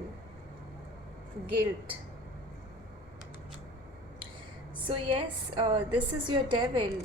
Guilt. So yes, this is your devil.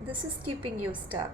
This is keeping you stuck.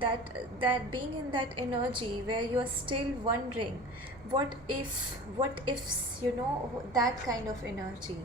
That being in that energy where you are still wondering, what ifs, that kind of energy.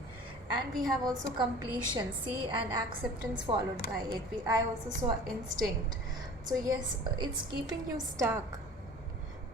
And we have also completion, see, and acceptance followed by it. I also saw instinct. So yes, it's keeping you stuck.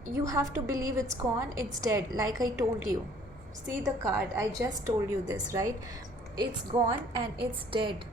You have to believe it's gone, it's dead, like I told you. See the card, I just told you this, right? It's gone and it's dead.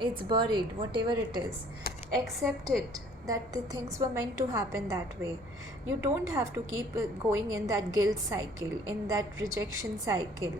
It's buried, whatever it is. Accept it, that the things were meant to happen that way. You don't have to keep going in that guilt cycle, in that rejection cycle,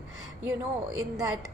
in that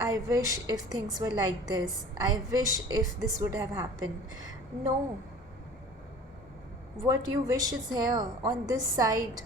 I wish if things were like this, I wish if this would have happened. No, what you wish is here on this side.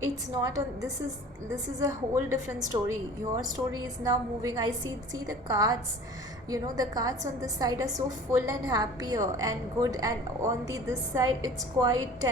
It's not on this is a whole different story. Your story is now moving. I see the cards, the cards on this side are so full and happier and good, and on this side it's quite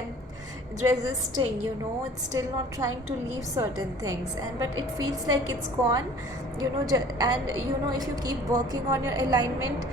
resisting, it's still not trying to leave certain things, but it feels like it's gone, and if you keep working on your alignment,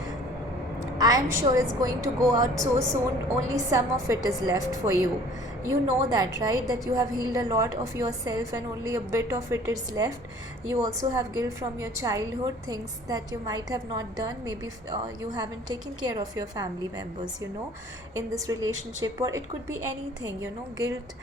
I'm sure it's going to go out so soon. Only some of it is left for you. You know that, right? That you have healed a lot of yourself and only a bit of it is left. You also have guilt from your childhood, things that you might have not done. Maybe you haven't taken care of your family members, in this relationship, or it could be anything, guilt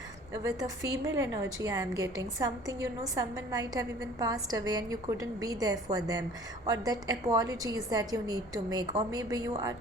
with a female energy. I am getting something, someone might have even passed away and you couldn't be there for them, or that apologies that you need to make, or maybe you are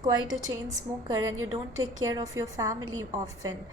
quite a chain smoker and you don't take care of your family often.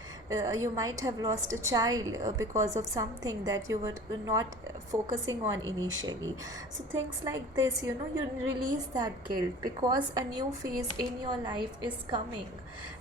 You might have lost a child because of something that you were not focusing on initially. So things like this, you release that guilt, because a new phase in your life is coming.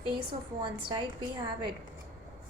Ace of Wands, right? We have it.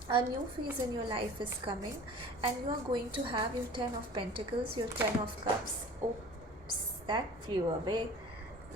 A new phase in your life is coming, and you are going to have your 10 of Pentacles, your 10 of Cups. Oops, that flew away.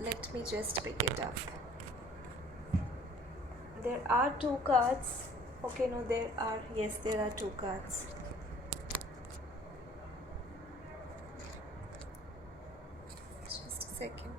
Let me just pick it up. There are 2 cards. Okay, no, there are 2 cards. Just a second.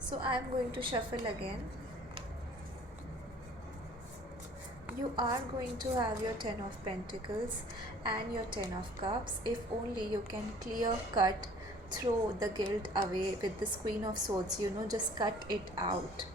So I am going to shuffle again. You are going to have your 10 of Pentacles and your 10 of Cups if only you can clear cut throw the guilt away with this Queen of Swords. Just cut it out.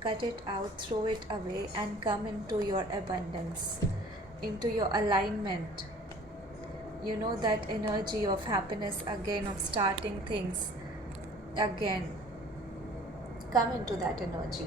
Cut it out, throw it away, and come into your abundance, into your alignment. That energy of happiness again, of starting things again. Come into that energy.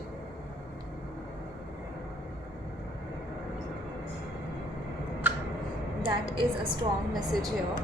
That is a strong message here.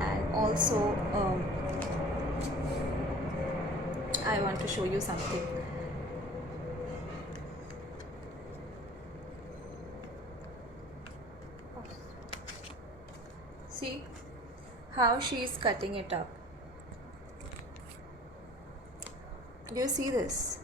And also, I want to show you something. See how she is cutting it up. Do you see this?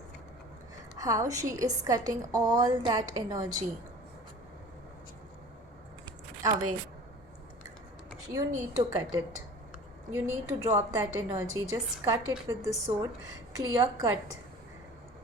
How she is cutting all that energy away. You need to cut it. You need to drop that energy. Just cut it with the sword. Clear cut.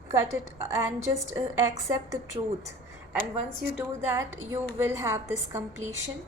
Cut it and just accept the truth. And once you do that, you will have this completion.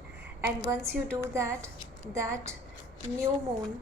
And once you do that, that new moon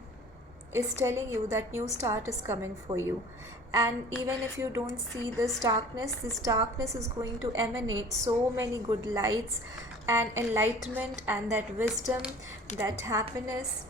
is telling you that new start is coming for you. And even if you don't see this darkness is going to emanate so many good lights and enlightenment and that wisdom, that happiness,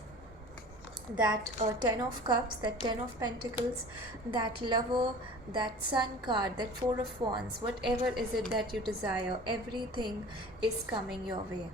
that 10 of cups, that 10 of pentacles, that lover, that sun card, that 4 of wands, whatever is it that you desire, everything is coming your way.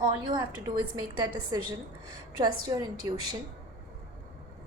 All you have to do is make that decision. Trust your intuition.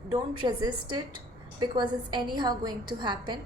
Don't resist it, because it's anyhow going to happen.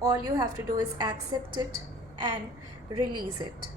All you have to do is accept it and release it.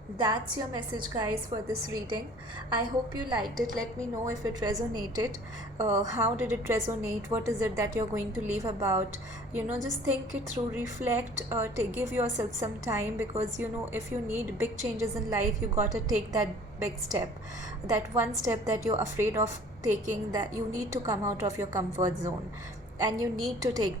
That's your message, guys, for this reading. I hope you liked it. Let me know if it resonated. How did it resonate? What is it that you're going to leave about? Just think it through, reflect, give yourself some time, because if you need big changes in life, you gotta take that big step, that one step that you're afraid of taking, that you need to come out of your comfort zone, and you need to take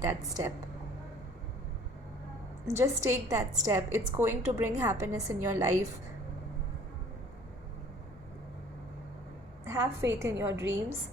that step. Just take that step. It's going to bring happiness in your life. Have faith in your dreams,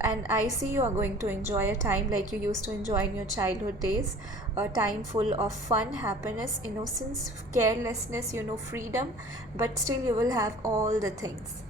and I see you are going to enjoy a time like you used to enjoy in your childhood days, a time full of fun, happiness, innocence, carelessness, freedom, but still you will have all the things.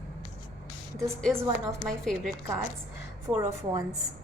This is one of my favorite cards, 4 of wands,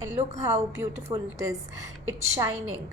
and look how beautiful it is. It's shining.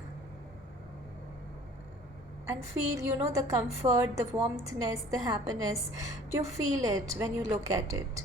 And feel, the comfort, the warmthness, the happiness. Do you feel it when you look at it?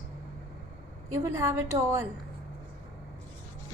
You will have it all.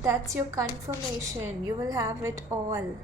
That's your confirmation. You will have it all.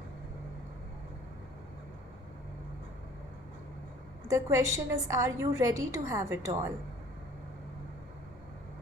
The question is, are you ready to have it all?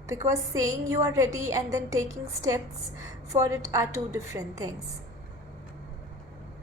Because saying you are ready and then taking steps for it are two different things.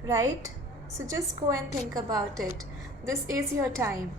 Right? So just go and think about it. This is your time.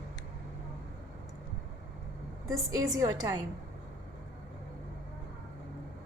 This is your time.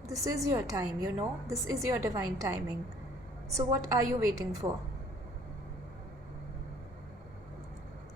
This is your time, This is your divine timing. So what are you waiting for?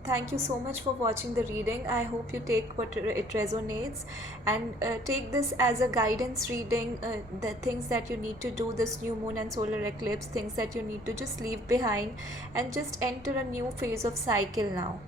Thank you so much for watching the reading. I hope you take what it resonates, and take this as a guidance reading, the things that you need to do this new moon and solar eclipse, things that you need to just leave behind and just enter a new phase of cycle now.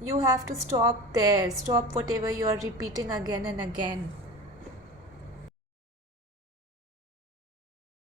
You have to stop there. Stop whatever you are repeating again and again.